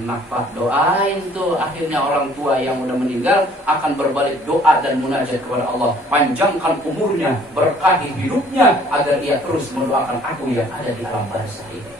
Enak Pak, doain tuh. Akhirnya orang tua yang udah meninggal akan berbalik doa dan munajat kepada Allah, panjangkan umurnya, berkahi hidupnya agar ia terus mendoakan aku yang ada di alam barzah ini.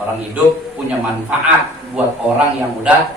Orang hidup punya manfaat buat orang yang udah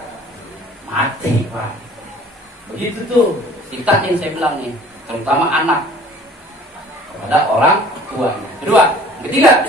mati Pak. Begitu tuh kita nih, saya bilang nih, terutama anak kepada orang tuanya. Ketiga,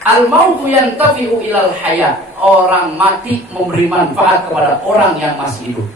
al-mautu yantafi'u ilal hayat. Orang mati memberi manfaat kepada orang yang masih hidup.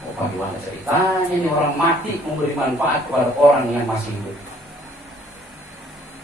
Oh, bagaimana ceritanya ini orang mati memberi manfaat kepada orang yang masih hidup?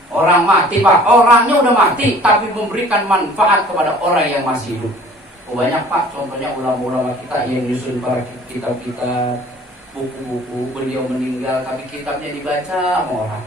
Orang mati Pak, orangnya udah mati tapi memberikan manfaat kepada orang yang masih hidup. Oh, banyak Pak, contohnya ulama-ulama kita yang nyusun para kitab-kitab, buku-buku. Beliau meninggal tapi kitabnya dibaca sama orang,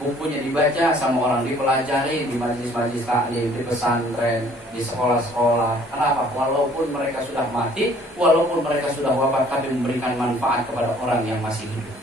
bukunya dibaca sama orang, dipelajari di majelis-majelis taklim, di pesantren, di sekolah-sekolah. Kenapa? Walaupun mereka sudah mati, walaupun mereka sudah wafat, tapi memberikan manfaat kepada orang yang masih hidup.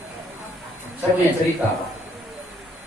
Saya punya cerita Pak,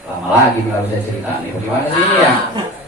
lama lagi kalau saya cerita nih. Bagaimana sih ini ya?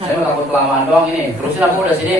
Saya mau takut kelamaan doang ini. Terusin aku udah sini.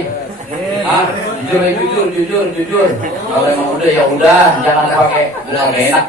Jujur. Kalau emang udah ya udah, jangan pakai enak.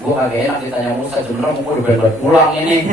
Gue kagak enak ditanya Musa, sebenernya mau gue udah pulang ini.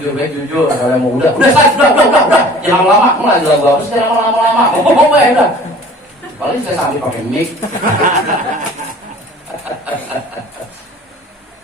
Jujur, kalau mau udah, jangan lama, mau lagi lagu apa sih, jangan lama-lama, ya udah. Paling saya sambil pakai mic.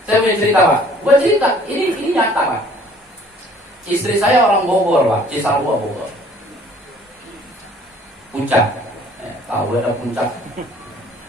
Saya punya cerita Pak, gue cerita, ini nyata Pak. Istri saya orang Bogor Pak, Cisarua Bogor. Puncak, tahu ada Puncak.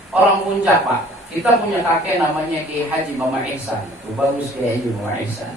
Orang Puncak Pak. Kita punya kakek namanya Kiai Haji Mama Ihsan. Itu bagus Kiai Haji Mama Ihsan.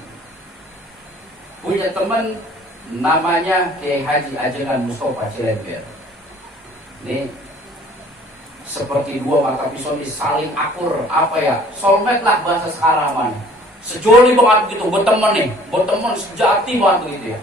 Punya teman namanya Kiai Haji Ajengan Mustafa Cileber. Ini seperti dua mata pisau ini saling akur, apa ya? Soulmate lah bahasa sekarang. Sejoli banget gitu, berteman sejati banget gitu ya.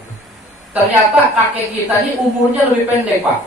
Ternyata kakek kita ini umurnya lebih pendek Pak.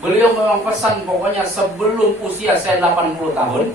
Beliau memang pesan pokoknya sebelum usia saya 80 tahun,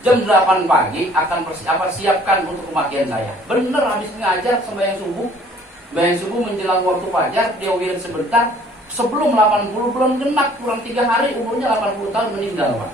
jam 8 pagi akan siapkan untuk kematian saya. Bener, habis ngajar sembahyang subuh menjelang waktu fajar, dia wirid sebentar, sebelum 80 belum genap, kurang 3 hari umurnya 80 tahun meninggal Pak.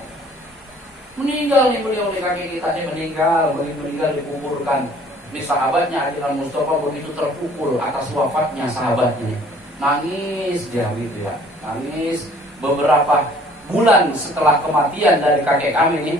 Meninggal nih beliau nih, kakek kita nih meninggal dikuburkan. Ini sahabatnya Ajengan Mustafa begitu terpukul atas wafatnya sahabatnya. Nangis dia gitu ya, nangis. Beberapa bulan setelah kematian dari kakek kami nih,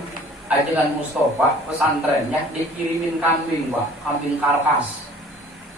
Ajengan Mustafa pesantrennya dikirimin kambing Pak, kambing karkas.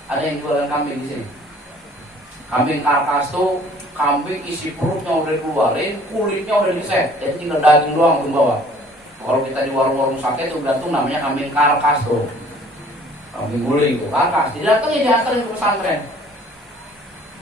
Ada yang jualan kambing di sini. Kambing karkas tuh kambing isi perutnya udah dikeluarin, kulitnya udah diset, jadi tinggal daging doang di bawah. Kalau kita di warung-warung sate tuh gantung namanya kambing karkas tuh, kambing guling tuh karkas. Didatengin, diantarin ke pesantren.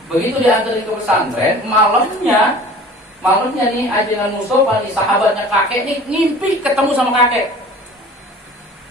Begitu diantarin ke pesantren, malamnya nih ajengan Mustafa nih, sahabatnya kakek nih, ngimpi ketemu sama kakek.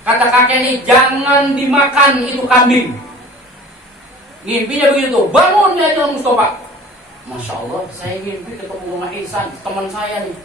Kata kakek nih, jangan dimakan itu kambing. Ngimpinya begitu, bangun nih ajengan Mustafa. Masya Allah, saya ngimpi ketemu sama Ihsan, teman saya nih.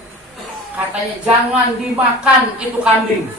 Katanya jangan dimakan itu kambing.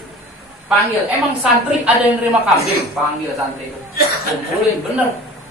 Panggil, emang santri ada yang nerima kambing? Panggil santri itu, kumpulin, bener.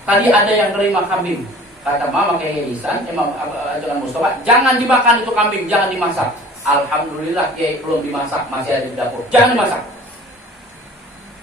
Tadi ada yang nerima kambing. Kata mama kayak Ihsan, emang ajaran Mustafa, jangan dimakan itu kambing, jangan dimasak. Alhamdulillah Kiai belum dimasak, masih ada di dapur. Jangan dimasak.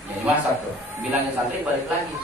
Ya dimasak tuh. Bilangin santri balik lagi.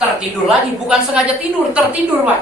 Tertidur lagi, bukan sengaja tidur, tertidur Pak.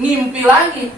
Ngimpi lagi.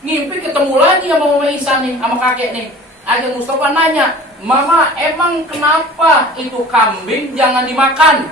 Ngimpi ketemu lagi sama mama Ihsan nih, sama kakek nih. Ajaran Mustafa nanya, "Mama, emang kenapa itu kambing jangan dimakan?"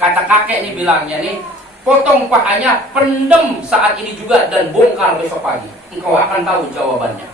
Kata kakek nih bilangnya nih, potong pahanya, pendem saat ini juga dan bongkar besok pagi. Engkau akan tahu jawabannya.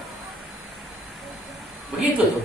Begitu tuh.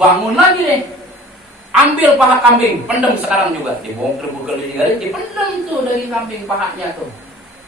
Bangun lagi nih. Ambil paha kambing, pendem sekarang juga. Dibongkar dipendem tuh dari kambing pahanya tuh.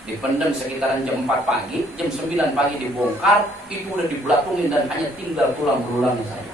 Dipendem sekitaran jam 4 pagi, jam 9 pagi dibongkar, itu udah dibelatungin dan hanya tinggal tulang berulangnya saja.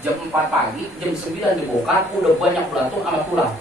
Jam 4 pagi, jam 9 dibongkar, udah banyak belatung sama tulang.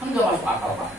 Kan gak masuk akal Pak.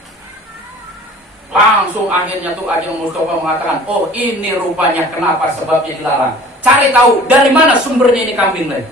Langsung akhirnya tuh Ajaran Mustafa mengatakan, oh ini rupanya kenapa sebabnya dilarang. Cari tahu dari mana sumbernya ini kambing nih.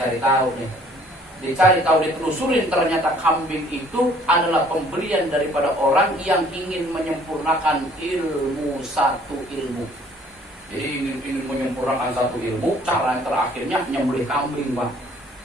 Cari tahu nih. Dicari tahu, ditelusurin, ternyata kambing itu adalah pemberian daripada orang yang ingin menyempurnakan satu ilmu. Jadi ingin menyempurnakan satu ilmu, cara yang terakhirnya nyembelih kambing Pak.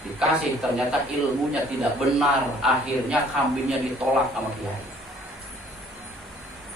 Dikasih, ternyata ilmunya tidak benar, akhirnya kambingnya ditolak sama kiai.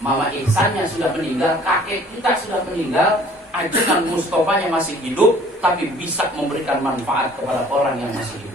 Mama Ihsannya sudah meninggal, kakek kita sudah meninggal, ajaran Mustofanya masih hidup, tapi bisa memberikan manfaat kepada orang yang masih hidup.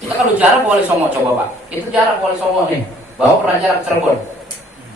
Kita kalau jarak Wali Songo coba Pak, itu jarak Wali Songo nih, bawa pernah jarak Cirebon,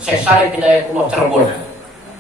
Syekh Syarif Hidayatullah Cirebon.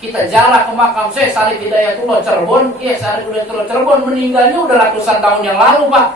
Kita jarak ke makam Syekh Syarif Hidayatullah Cirebon, Syekh Syarif Hidayatullah Cirebon meninggalnya udah ratusan tahun yang lalu Pak.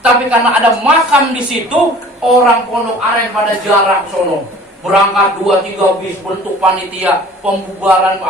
Tapi karena ada makam di situ, orang Pondok Aren pada jarak sono. Berangkat 2-3 bis bentuk panitia, pembubaran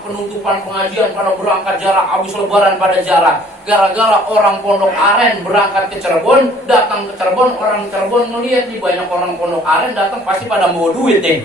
penutupan pengajian pada berangkat jarak, habis lebaran pada jarak. Gara-gara orang Pondok Aren berangkat ke Cirebon, datang ke Cirebon, orang Cirebon ngelihat nih banyak orang Pondok Aren datang pasti pada mau duit nih.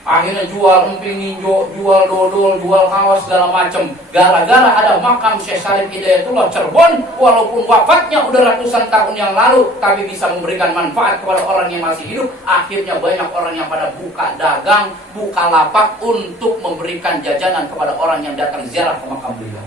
Akhirnya jual emping ninjo, jual dodol, jual kaos segala macem. Gara-gara ada makam Syekh Syarif Hidayatullah Cirebon, walaupun wafatnya udah ratusan tahun yang lalu, tapi bisa memberikan manfaat kepada orang yang masih hidup. Akhirnya banyak orang yang pada buka dagang, buka lapak untuk memberikan jajanan kepada orang yang datang ziarah ke makam beliau.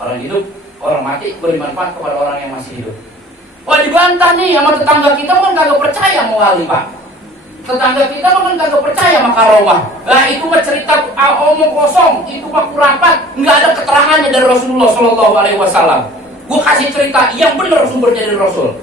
Orang hidup, orang mati beri manfaat kepada orang yang masih hidup. Wah dibantah nih sama tetangga kita, kan kagak percaya sama wali Pak. Tetangga kita kan kagak percaya sama karomah. Nah itu mah cerita omong kosong, itu mah kurapat, nggak ada keterangannya dari Rasulullah SAW. Gue kasih cerita yang benar sumbernya dari Rasul.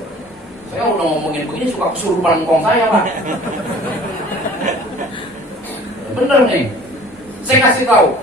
Saya udah ngomongin begini suka kesurupan ngkong saya Pak. Bener nih. Saya kasih tahu.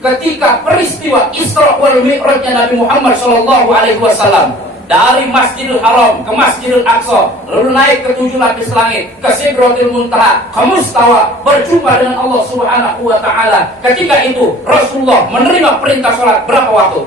Ketika peristiwa Isra wal Mi'rajnya Nabi Muhammad SAW dari Masjidil Haram ke Masjidil Aqsa, lalu naik ke 7 lapis langit, ke Sidratil Muntaha, ke Mustawa, berjumpa dengan Allah Subhanahu wa Ta'ala. Ketika itu Rasulullah menerima perintah sholat berapa waktu?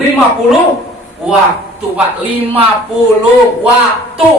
50 waktu Pak. 50 waktu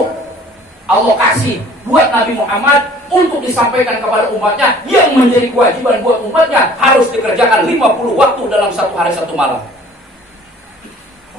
Allah kasih buat Nabi Muhammad untuk disampaikan kepada umatnya, yang menjadi kewajiban buat umatnya harus dikerjakan 50 waktu dalam satu hari satu malam.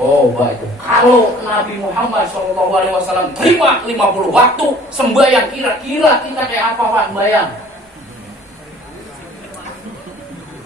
Oh baik. Kalau Nabi Muhammad SAW terima 50 waktu sembahyang, kira-kira kita kayak apa Pak sembahyang?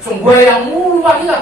Sembahyang mulu Pak kita.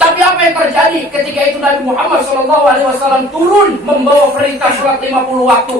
Tapi apa yang terjadi ketika itu Nabi Muhammad SAW turun membawa perintah sholat 50 waktu,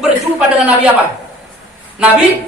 berjumpa dengan Nabi apa? Nabi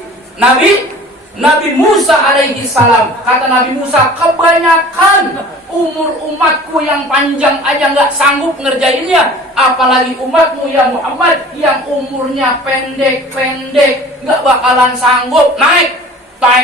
Musa alaihi salam. Kata Nabi Musa, kebanyakan umur umatku yang panjang aja nggak sanggup ngerjainnya, apalagi umatmu ya Muhammad yang umurnya pendek-pendek, nggak bakalan sanggup. Naik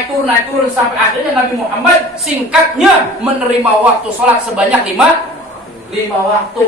turun sampai akhirnya Nabi Muhammad singkatnya menerima waktu sholat sebanyak 5 waktu.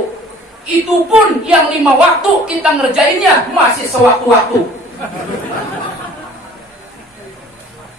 Itu pun yang 5 waktu kita ngerjainnya masih sewaktu-waktu.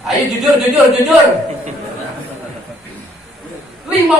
Ayo jujur. 5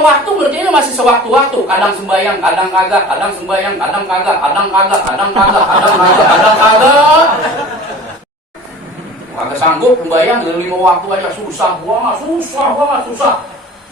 waktu ngerjainnya masih sewaktu-waktu. Kadang sembahyang, kadang kagak, kadang sembahyang, kadang kagak, kadang kagak, kadang kagak, kadang kagak, kadang kagak. Kagak sanggup sembahyang 5 waktu aja, susah banget.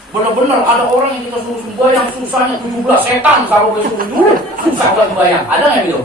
Bener-bener ada orang yang kita suruh sembahyang susahnya 17 setan kalau disuruh dulu susah buat sembahyang. Ada nggak gitu?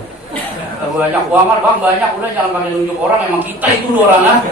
Banyak banget bang, banyak. Udah jangan pakai nunjuk orang, emang kita itu dulu orangnya.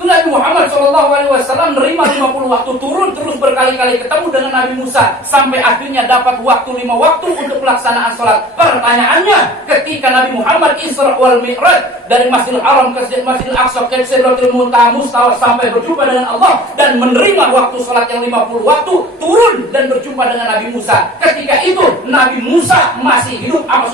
Nabi Muhammad SAW menerima 50 waktu turun terus berkali-kali ketemu dengan Nabi Musa sampai akhirnya dapat waktu 5 waktu untuk pelaksanaan sholat. Pertanyaannya, ketika Nabi Muhammad Isra wal Mi'raj dari Masjidil Haram ke Masjidil Aqsa ke Sidratul Muntaha Mustawa sampai berjumpa dengan Allah dan menerima waktu sholat yang 50 waktu turun dan berjumpa dengan Nabi Musa. Ketika itu Nabi Musa masih hidup apa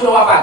sudah wafat?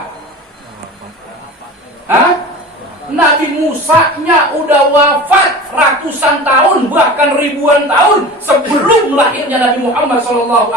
Hah? Nabi Musa-nya udah wafat ratusan tahun, bahkan ribuan tahun sebelum lahirnya Nabi Muhammad SAW.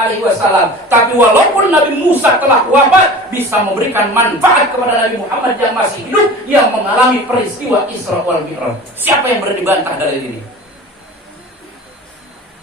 Tapi walaupun Nabi Musa telah wafat, bisa memberikan manfaat kepada Nabi Muhammad yang masih hidup, yang mengalami peristiwa Isra wal Mi'raj. Siapa yang berani bantah dalil ini?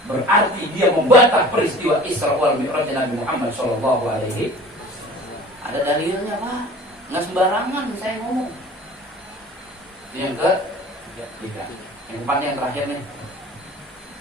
Berarti dia membantah peristiwa Isra wal Mi'raj Nabi Muhammad SAW. Ada dalilnya Pak, nggak sembarangan saya ngomong. Yang ketiga, yang keempat, yang terakhir nih.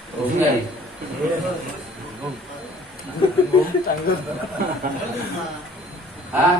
Terusin nggak nih? Hah?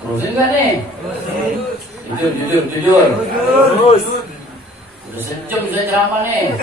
Terusin nggak nih? Jujur. Udah sejam saya ceramah nih.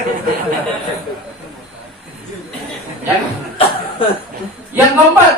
Yang keempat,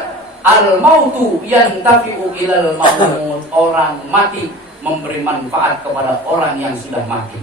al-mautu yantafi'u ilal maut. Orang mati memberi manfaat kepada orang yang sudah mati.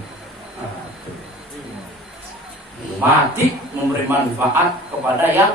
Mati memberi manfaat kepada yang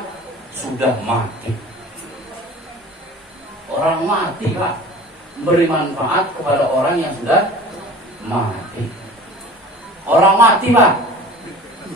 sudah mati. Orang mati Pak memberi manfaat kepada orang yang sudah mati. Orang mati Pak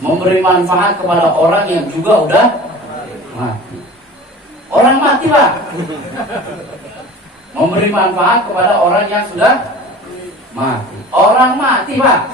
memberi manfaat kepada orang yang juga udah mati. Orang mati Pak memberi manfaat kepada orang yang sudah mati. Orang mati Pak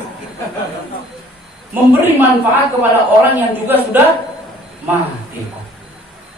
memberi manfaat kepada orang yang juga sudah mati Pak.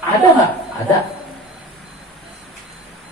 Ada nggak? Ada.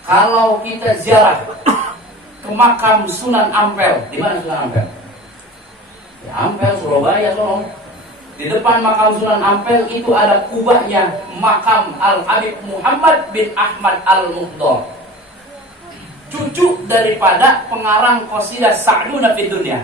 Kalau kita ziarah ke makam Sunan Ampel, di mana Sunan Ampel? Di Ampel, Surabaya, Solo. Di depan makam Sunan Ampel itu ada kubahnya makam Al-Habib Muhammad bin Ahmad Al-Muhdor, cucu daripada pengarang qasidah Sa'duna fid dunya.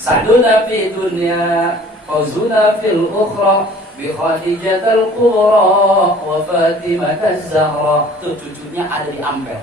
Sa'duna fid dunya, fawzuna fil ukhra, bi Khadijatul Kubra wa Fatimah Az-Zahra. Itu cucunya ada di Ampel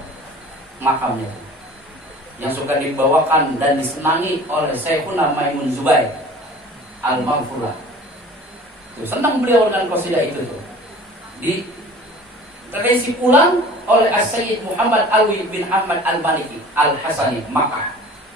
makamnya, yang suka dibawakan dan disenangi oleh Syekhuna Maimun Zubair Al-Maghfurah. Senang beliau dengan qasidah itu tuh. Terisi pulang oleh As-Sayyid Muhammad Alwi bin Ahmad Al-Maliki Al-Hasani Makkah.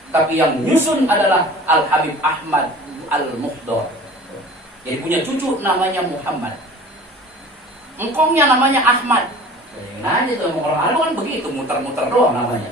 Tapi yang nyusun adalah Al-Habib Ahmad Al-Muhdor. Jadi punya cucu namanya Muhammad, engkongnya namanya Ahmad. Nah aja tuh orang kan begitu, muter-muter doang namanya.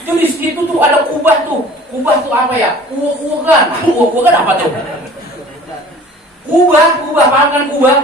Jadi situ tuh ada kubah tuh. Kubah tuh apa ya? Uwugan apa tuh? Kubah, paham kan kubah?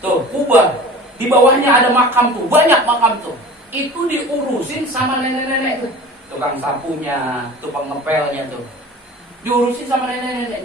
Tuh, kubah. Di bawahnya ada makam tuh, banyak makam tuh. Itu diurusin sama nenek-nenek tuh. Tukang sapunya, tukang ngepelnya tuh. Diurusin sama nenek-nenek.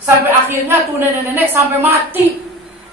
Sampai akhirnya tuh nenek-nenek sampai mati.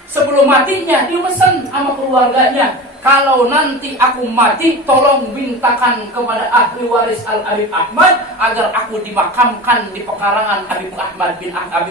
Sebelum matinya dia pesan sama keluarganya, kalau nanti aku mati, tolong mintakan kepada ahli waris Al-Habib Ahmad agar aku dimakamkan di pekarangan Habib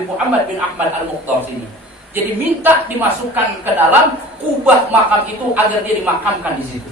Muhammad bin Ahmad Al-Mukhtar sini. Jadi minta dimasukkan ke dalam kubah makam itu agar dia dimakamkan di situ.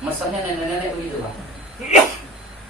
Mesennya nenek-nenek begitu Pak.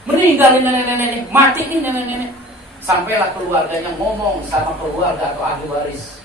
Meninggal nenek-nenek, mati nih nenek-nenek. Sampailah keluarganya ngomong sama keluarga atau ahli waris,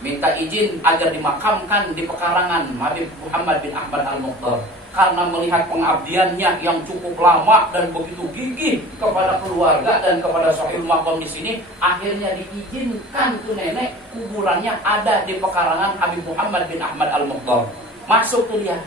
minta izin agar dimakamkan di pekarangan Habib Muhammad bin Ahmad Al-Mukhtar. karena melihat pengabdiannya yang cukup lama dan begitu gigih kepada keluarga dan kepada sahibul maqam di sini, akhirnya diizinkan tuh nenek kuburannya ada di pekarangan Habib Muhammad bin Ahmad Al-Mukhtar. Masuk tuh dia,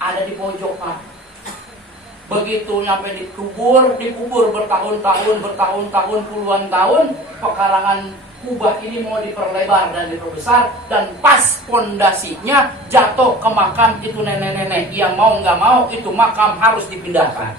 ada di pojok Pak. Begitu nyampe dikubur bertahun-tahun, puluhan tahun, pekarangan kubah ini mau diperlebar dan diperbesar, dan pas pondasinya jatuh ke makam itu nenek-nenek yang mau nggak mau itu makam harus dipindahkan.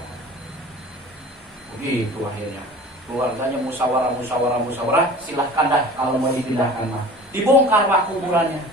Begitu akhirnya keluarganya musyawarah, silahkan dah kalau mau dipindahkan mah. Dibongkar Pak kuburannya.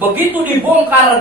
Begitu dibongkar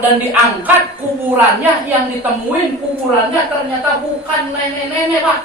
dan diangkat kuburannya, yang ditemuin kuburannya ternyata bukan nenek-nenek Pak.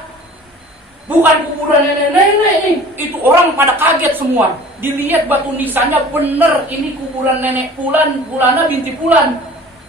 Bukan kuburan nenek-nenek ini. Itu orang pada kaget semua. Dilihat batu nisannya bener, ini kuburan nenek Pulana binti Pulan.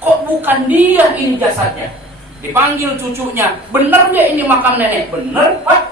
Kok bukan dia ini jasadnya? Dipanggil cucunya, bener dia ini makam nenek? Bener Pak.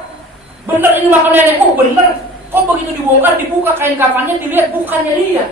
Bener ini makam nenek? Oh bener. Kok begitu dibongkar, dibuka kain kafannya, dilihat bukannya dia.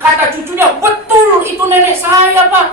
Kata cucunya, betul itu nenek saya Pak.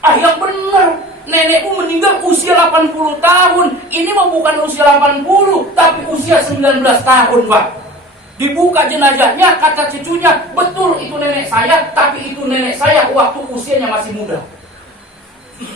Ah yang bener, nenekmu meninggal usia 80 tahun. Ini mah bukan usia 80, tapi usia 19 tahun Pak. Dibuka jenazahnya, kata cucunya, betul itu nenek saya, tapi itu nenek saya waktu usianya masih muda.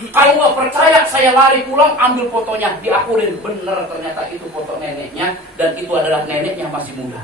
Kalau nggak percaya, saya lari pulang ambil fotonya, diakurin bener ternyata itu foto neneknya, dan itu adalah neneknya masih muda.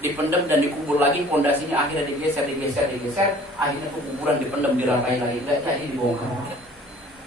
Dipendam dan dikubur lagi, pondasinya akhirnya digeser, akhirnya kuburan dipendam, dirangkai lagi, nggak jadi dibongkar.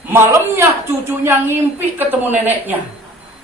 Malamnya cucunya ngimpi ketemu neneknya.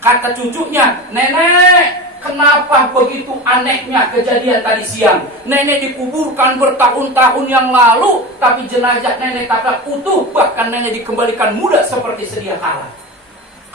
Kata cucunya, nenek, kenapa begitu anehnya kejadian tadi siang? Nenek dikuburkan bertahun-tahun yang lalu, tapi jenazah nenek tak utuh, bahkan nenek dikembalikan muda seperti sedia kala.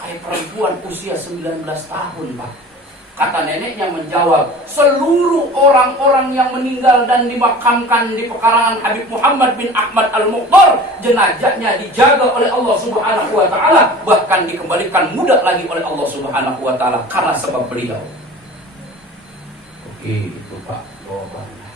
Kayak perempuan usia 19 tahun Pak. Kata neneknya menjawab, seluruh orang-orang yang meninggal dan dimakamkan di pekarangan Habib Muhammad bin Ahmad Al-Mukhtar, jenazahnya dijaga oleh Allah Subhanahu wa taala, bahkan dikembalikan muda lagi oleh Allah Subhanahu wa taala karena sebab beliau. Oke, itu Pak jawabannya.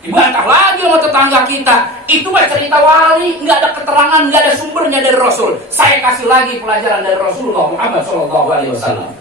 Dibantah lagi sama tetangga kita, itu mah cerita wali, nggak ada keterangan, nggak ada sumbernya dari Rasul. Saya kasih lagi pelajaran dari Rasulullah Muhammad SAW.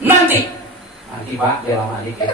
Nanti Pak, jangan dikit.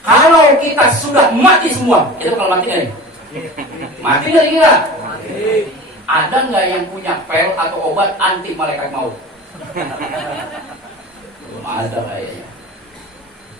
Kalau kita sudah mati semua, itu kalau mati nggak nih? Mati nggak kira? Ada nggak yang punya pel atau obat anti malaikat maut? Belum ada kayaknya.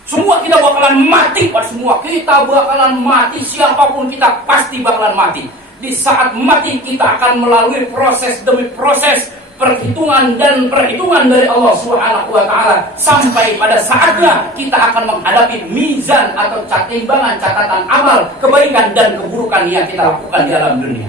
Semua kita bakalan mati, Pak. Semua kita bakalan mati. Siapapun kita pasti bakalan mati. Di saat mati kita akan melalui proses demi proses, perhitungan dari Allah Subhanahu wa taala, sampai pada saatnya kita akan menghadapi mizan atau timbangan catatan amal kebaikan dan keburukan yang kita lakukan di alam dunia.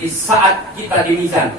Di saat kita di mizan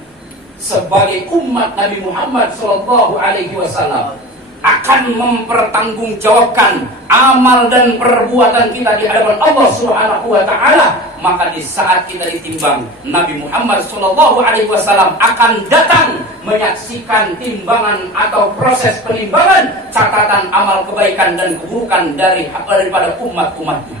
sebagai umat Nabi Muhammad sallallahu alaihi wasallam akan mempertanggungjawabkan amal dan perbuatan kita di hadapan Allah Subhanahu wa taala, maka di saat kita ditimbang, Nabi Muhammad sallallahu alaihi wasallam akan datang menyaksikan timbangan atau proses penimbangan catatan amal kebaikan dan keburukan daripada umat-umatnya.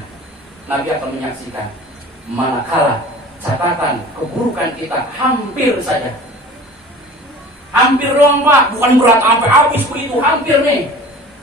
Nabi akan menyaksikan manakala catatan keburukan kita hampir saja. Hampir doang Pak, bukan berat sampai habis begitu, hampir nih.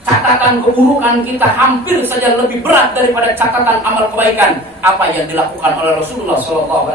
Catatan keburukan kita hampir saja lebih berat daripada catatan amal kebaikan. Apa yang dilakukan oleh Rasulullah SAW?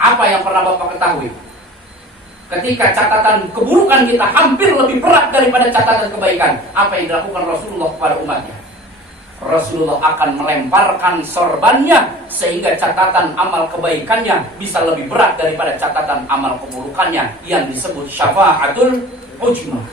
Apa yang pernah Bapak ketahui? Ketika catatan keburukan kita hampir lebih berat daripada catatan kebaikan, apa yang dilakukan Rasulullah kepada umatnya? Rasulullah akan melemparkan sorbannya sehingga catatan amal kebaikannya bisa lebih berat daripada catatan amal keburukannya yang disebut syafa'atul ujmah.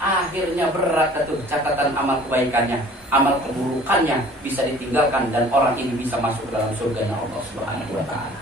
Akhirnya berat itu catatan amal kebaikannya, amal keburukannya bisa ditinggalkan dan orang ini bisa masuk ke dalam surganya Allah Subhanahu wa taala.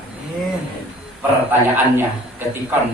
Pertanyaannya, ketika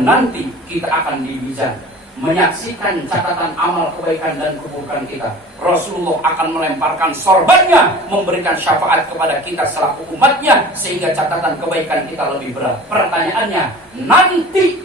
nanti kita akan dimizan, menyaksikan catatan amal kebaikan dan keburukan kita, Rasulullah akan melemparkan sorbannya, memberikan syafaat kepada kita selaku umatnya sehingga catatan kebaikan kita lebih berat. Pertanyaannya, nanti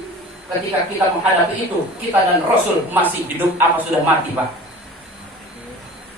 ketika kita menghadapi itu, kita dan Rasul masih hidup apa sudah mati Pak?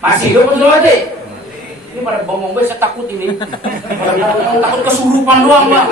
Masih hidup atau sudah mati? Ini pada bongong gue, saya takut ini. Takut kesurupan doang, Pak.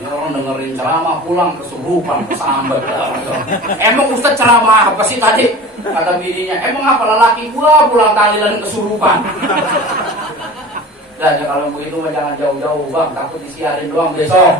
Ini orang dengerin ceramah pulang kesurupan, kesambat. Emang Ustaz ceramah apa sih tadi? Kata bininya, emang apa lelaki gua pulang tahlilan kesurupan? Nah, kalau begitu jangan jauh-jauh, Bang, takut disiarin doang besok.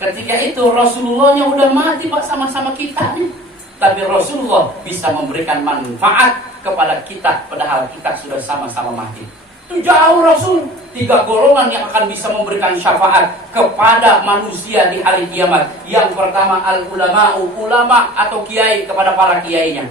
Ketika itu Rasulullahnya udah mati, Pak, sama-sama kita nih. Tapi Rasulullah bisa memberikan manfaat kepada kita, padahal kita sudah sama-sama mati. Itu jauh Rasul. 3 golongan yang akan bisa memberikan syafaat kepada manusia di hari kiamat. Yang pertama al-ulama'u, ulama atau kiai kepada para kiainya.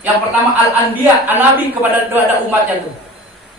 Yang pertama al-anbiya, nabi kepada umatnya tuh.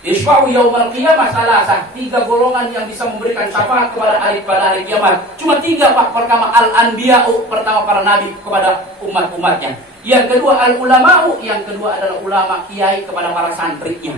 Yashfa'u yaumal qiyamah salasah. 3 golongan yang bisa memberikan syafaat kepada hari kiamat. Cuma 3, Pak. Pertama al-anbiya'u, pertama para nabi kepada umat-umatnya. Yang kedua al-ulama'u, yang kedua adalah ulama kiai kepada para santrinya.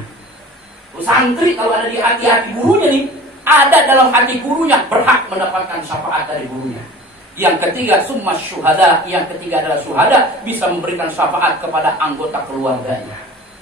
Santri kalau ada di hati-hati gurunya nih, ada dalam hati gurunya, berhak mendapatkan syafaat dari gurunya. Yang ketiga summa syuhada, yang ketiga adalah syuhada, bisa memberikan syafaat kepada anggota keluarganya.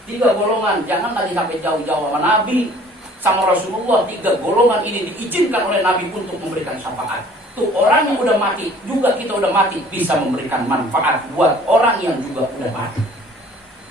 3 golongan, jangan lagi sampai jauh-jauh sama Nabi, sama Rasulullah. 3 golongan ini diizinkan oleh Nabi untuk memberikan syafaat. Tuh orang yang udah mati, juga kita udah mati, bisa memberikan manfaat buat orang yang juga udah mati.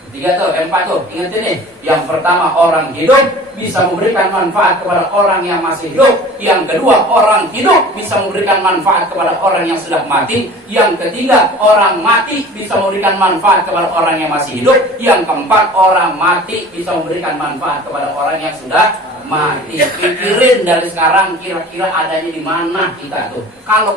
3 tuh, 4 tuh, ingat ini. Yang pertama orang hidup bisa memberikan manfaat kepada orang yang masih hidup. Yang kedua orang hidup bisa memberikan manfaat kepada orang yang sudah mati. Yang ketiga orang mati bisa memberikan manfaat kepada orang yang masih hidup. Yang keempat orang mati bisa memberikan manfaat kepada orang yang sudah mati. Pikirin dari sekarang kira-kira adanya di mana kita tuh. Kalau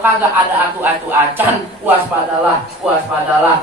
kagak ada atu-atu acan, waspadalah,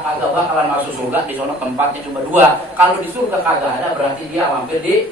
kagak bakalan masuk surga. Di sana tempatnya cuma 2. Kalau di surga kagak ada, berarti dia mampir di.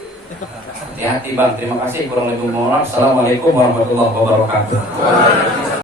Hati-hati, Bang. Terima kasih. Kurang lebih mohon maaf. Assalamualaikum warahmatullahi wabarakatuh.